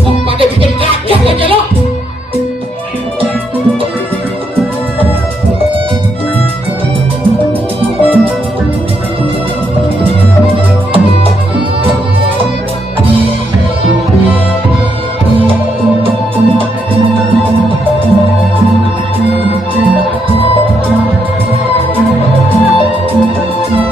Oh, pada bikin kaget aja lo.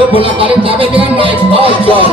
Lo bolak-balik capek kan naik ojol.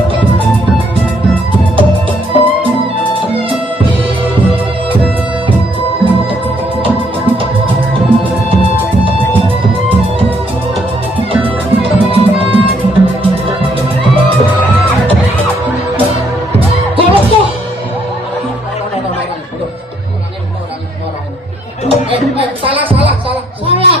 Salah.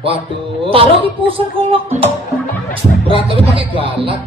Waduh. Taruh di pusar kolok. Berantemnya pakai galak.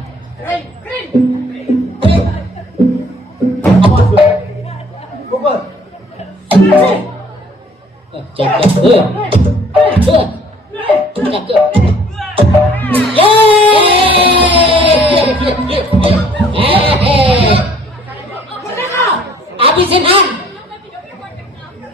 Habisin Han.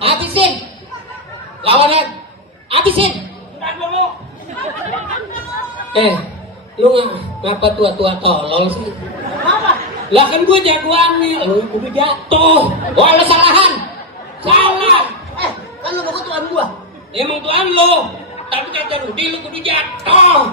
Habisin. Lawan Han. Habisin. Lu ngapa tua-tua tolol sih? Lah kan gue jagoannya, lu kudu jatuh. Wah, lu salahan. Salah. Kan lu mau tuan gua. Emang tuan lu. Tapi kata Rudi lu kudu jatuh.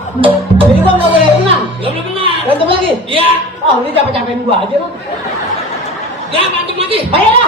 Jadi gua nggak boleh menang. Lu belum benar. Berantem lagi. Iya. Oh, ini capek-capekin gua aja lu. Gak berantem lagi. Ayo.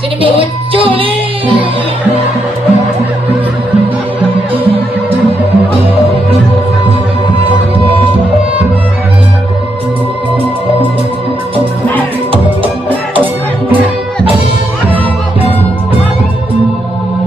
Sini lucu nih.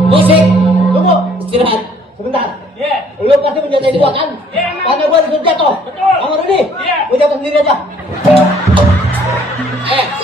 Musik. Tunggu. Istirahat. Sebentar. Lu pasti menjatuhin gua kan? Karena gua disuruh jatuh. Betul. Kamu Rudi? Gua jatuh sendiri aja.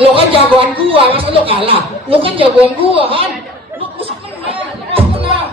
Lu kan jagoan gua, masa lu kalah? Lu kan jagoan gua, kan? Lu mesti menang.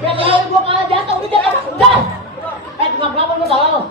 Ya kalau gua kalah jatuh, udah jatuh. Udah. Kenapa lu salah? Lu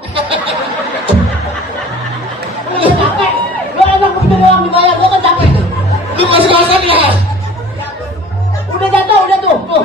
udah capek. Lu enak begitu doang dibayar, gua kan capek. Lu masih kalah ya? Udah jatuh, udah tuh. Tuh.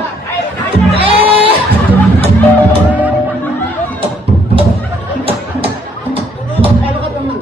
Lu kan menang.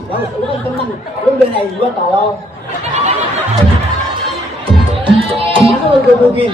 mungkin.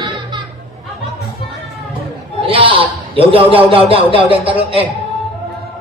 Ya udah ntar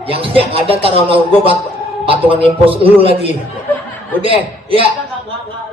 yang ada ntar sama gue patungan impos lu lagi. Udah, ya.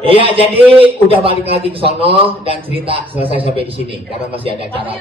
Iya, jadi udah balik lagi ke sono dan cerita selesai sampai di sini karena masih ada acara.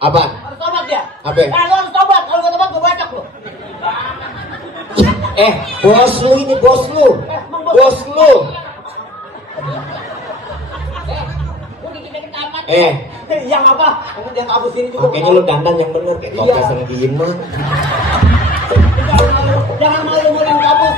Apa? Harus tobat ya? Apa? Lu harus tobat. Kalau gak tobat gue bacok lu. Bos lu ini bos lu. Bos lu. Yang apa? Yang kabus ini juga. Kayaknya lu dandan yang bener kayak toples sama gimana. Jangan malu-maluin kabus.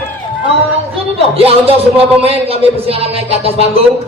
Sini dong. Ya, untuk semua pemain kami persilakan naik ke atas panggung.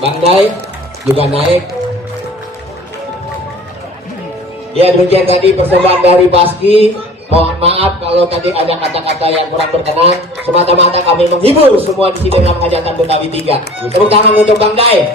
Bang Dai juga naik. Ya, demikian tadi persembahan dari Paski. Mohon maaf kalau tadi ada kata-kata yang kurang berkenan. Semata-mata kami menghibur semua di sini dalam hajatan Betawi 3. Tepuk tangan untuk Bang Dai.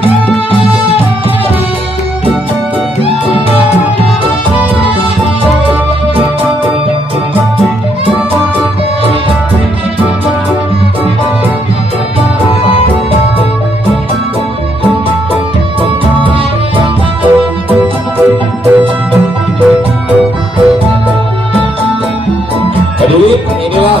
Hadirin, inilah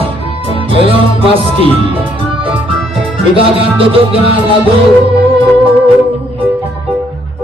Lelang Paski. Kita akan tutup dengan lagu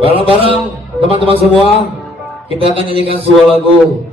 bareng-bareng teman-teman semua. Kita akan nyanyikan sebuah lagu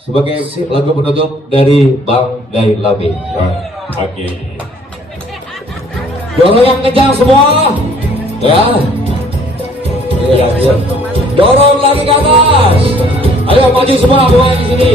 sebagai lagu penutup dari Bang Dai Labe. Oke. Dorong yang kencang semua, ya. Dorong lagi ke atas. Ayo maju semua pemain di sini.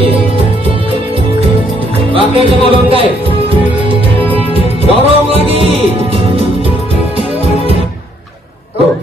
Bang Dai sama Bang Dai. Dorong lagi. Tuh.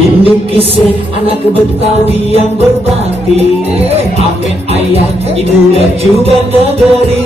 Ini kisah anak Betawi yang berbakti, ame ayah, ibu dan juga negeri.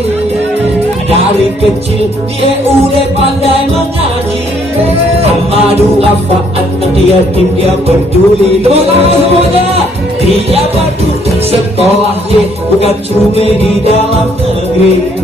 Dari kecil dia udah pandai mengaji, amadu afaan yatim dia peduli. Semuanya. Dia batu sekolahnya bukan cuma di dalam negeri,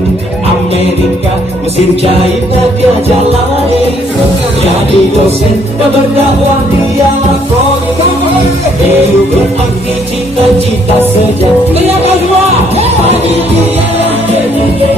Amerika, Mesir, China dia jalani. Jadi dosen dan berdakwah dia lakoni. Hidup berarti cita-cita sejati. Teriakan semua. Pagi dia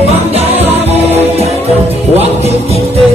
Bang Dai Labe, wakil kita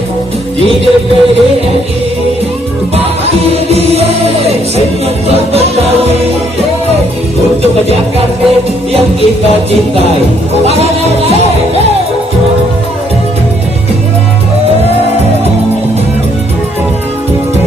di DPD RI. Pagi dia senyum Betawi untuk ke Jakarta yang kita cintai.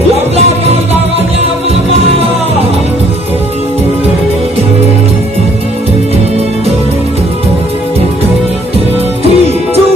Yang belakang tangannya melemah. Itu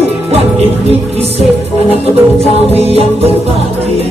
ini kisah anak Betawi yang berbakti,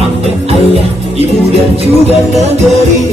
ame ayah, ibu dan juga negeri.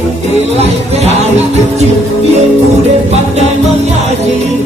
Dari kecil dia udah pandai mengaji,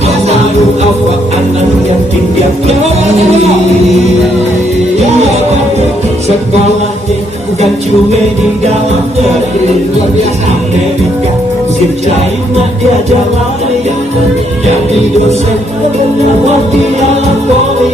amadu awak anak yatim dia peduli. Dia bangga sekolahnya bukan cuma di dalam negeri, Amerika, Mesir, China dia jalani. Jadi dosen berdakwah dia lakoni.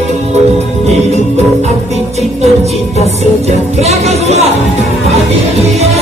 Hidup berarti cita-cita sejati. Teriakan semua. Pagi dia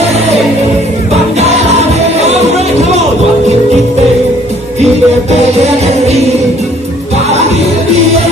Bang Dai Labe, wakil kita di DPD RI. Pagi dia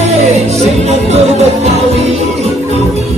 senator Betawi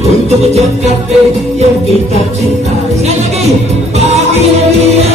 untuk Jakarta yang kita cintai. Sekali lagi. Pagi dia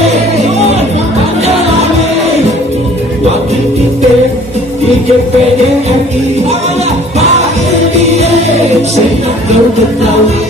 Bang Dai Labe, wakil kita di DPD RI. Pagi dia senator Betawi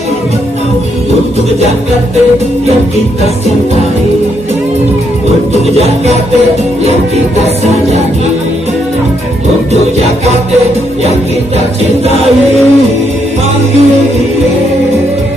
untuk Jakarta yang kita cintai, untuk Jakarta yang kita sayangi, untuk Jakarta yang kita cintai. Panggil dia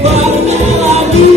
Bang Dai Labe.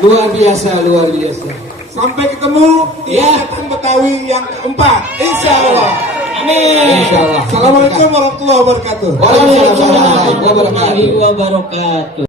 Luar biasa, luar biasa. Sampai ketemu di hajatan Betawi yang keempat, insya Allah. Amin. Assalamualaikum warahmatullahi wabarakatuh. Waalaikumsalam warahmatullahi wabarakatuh.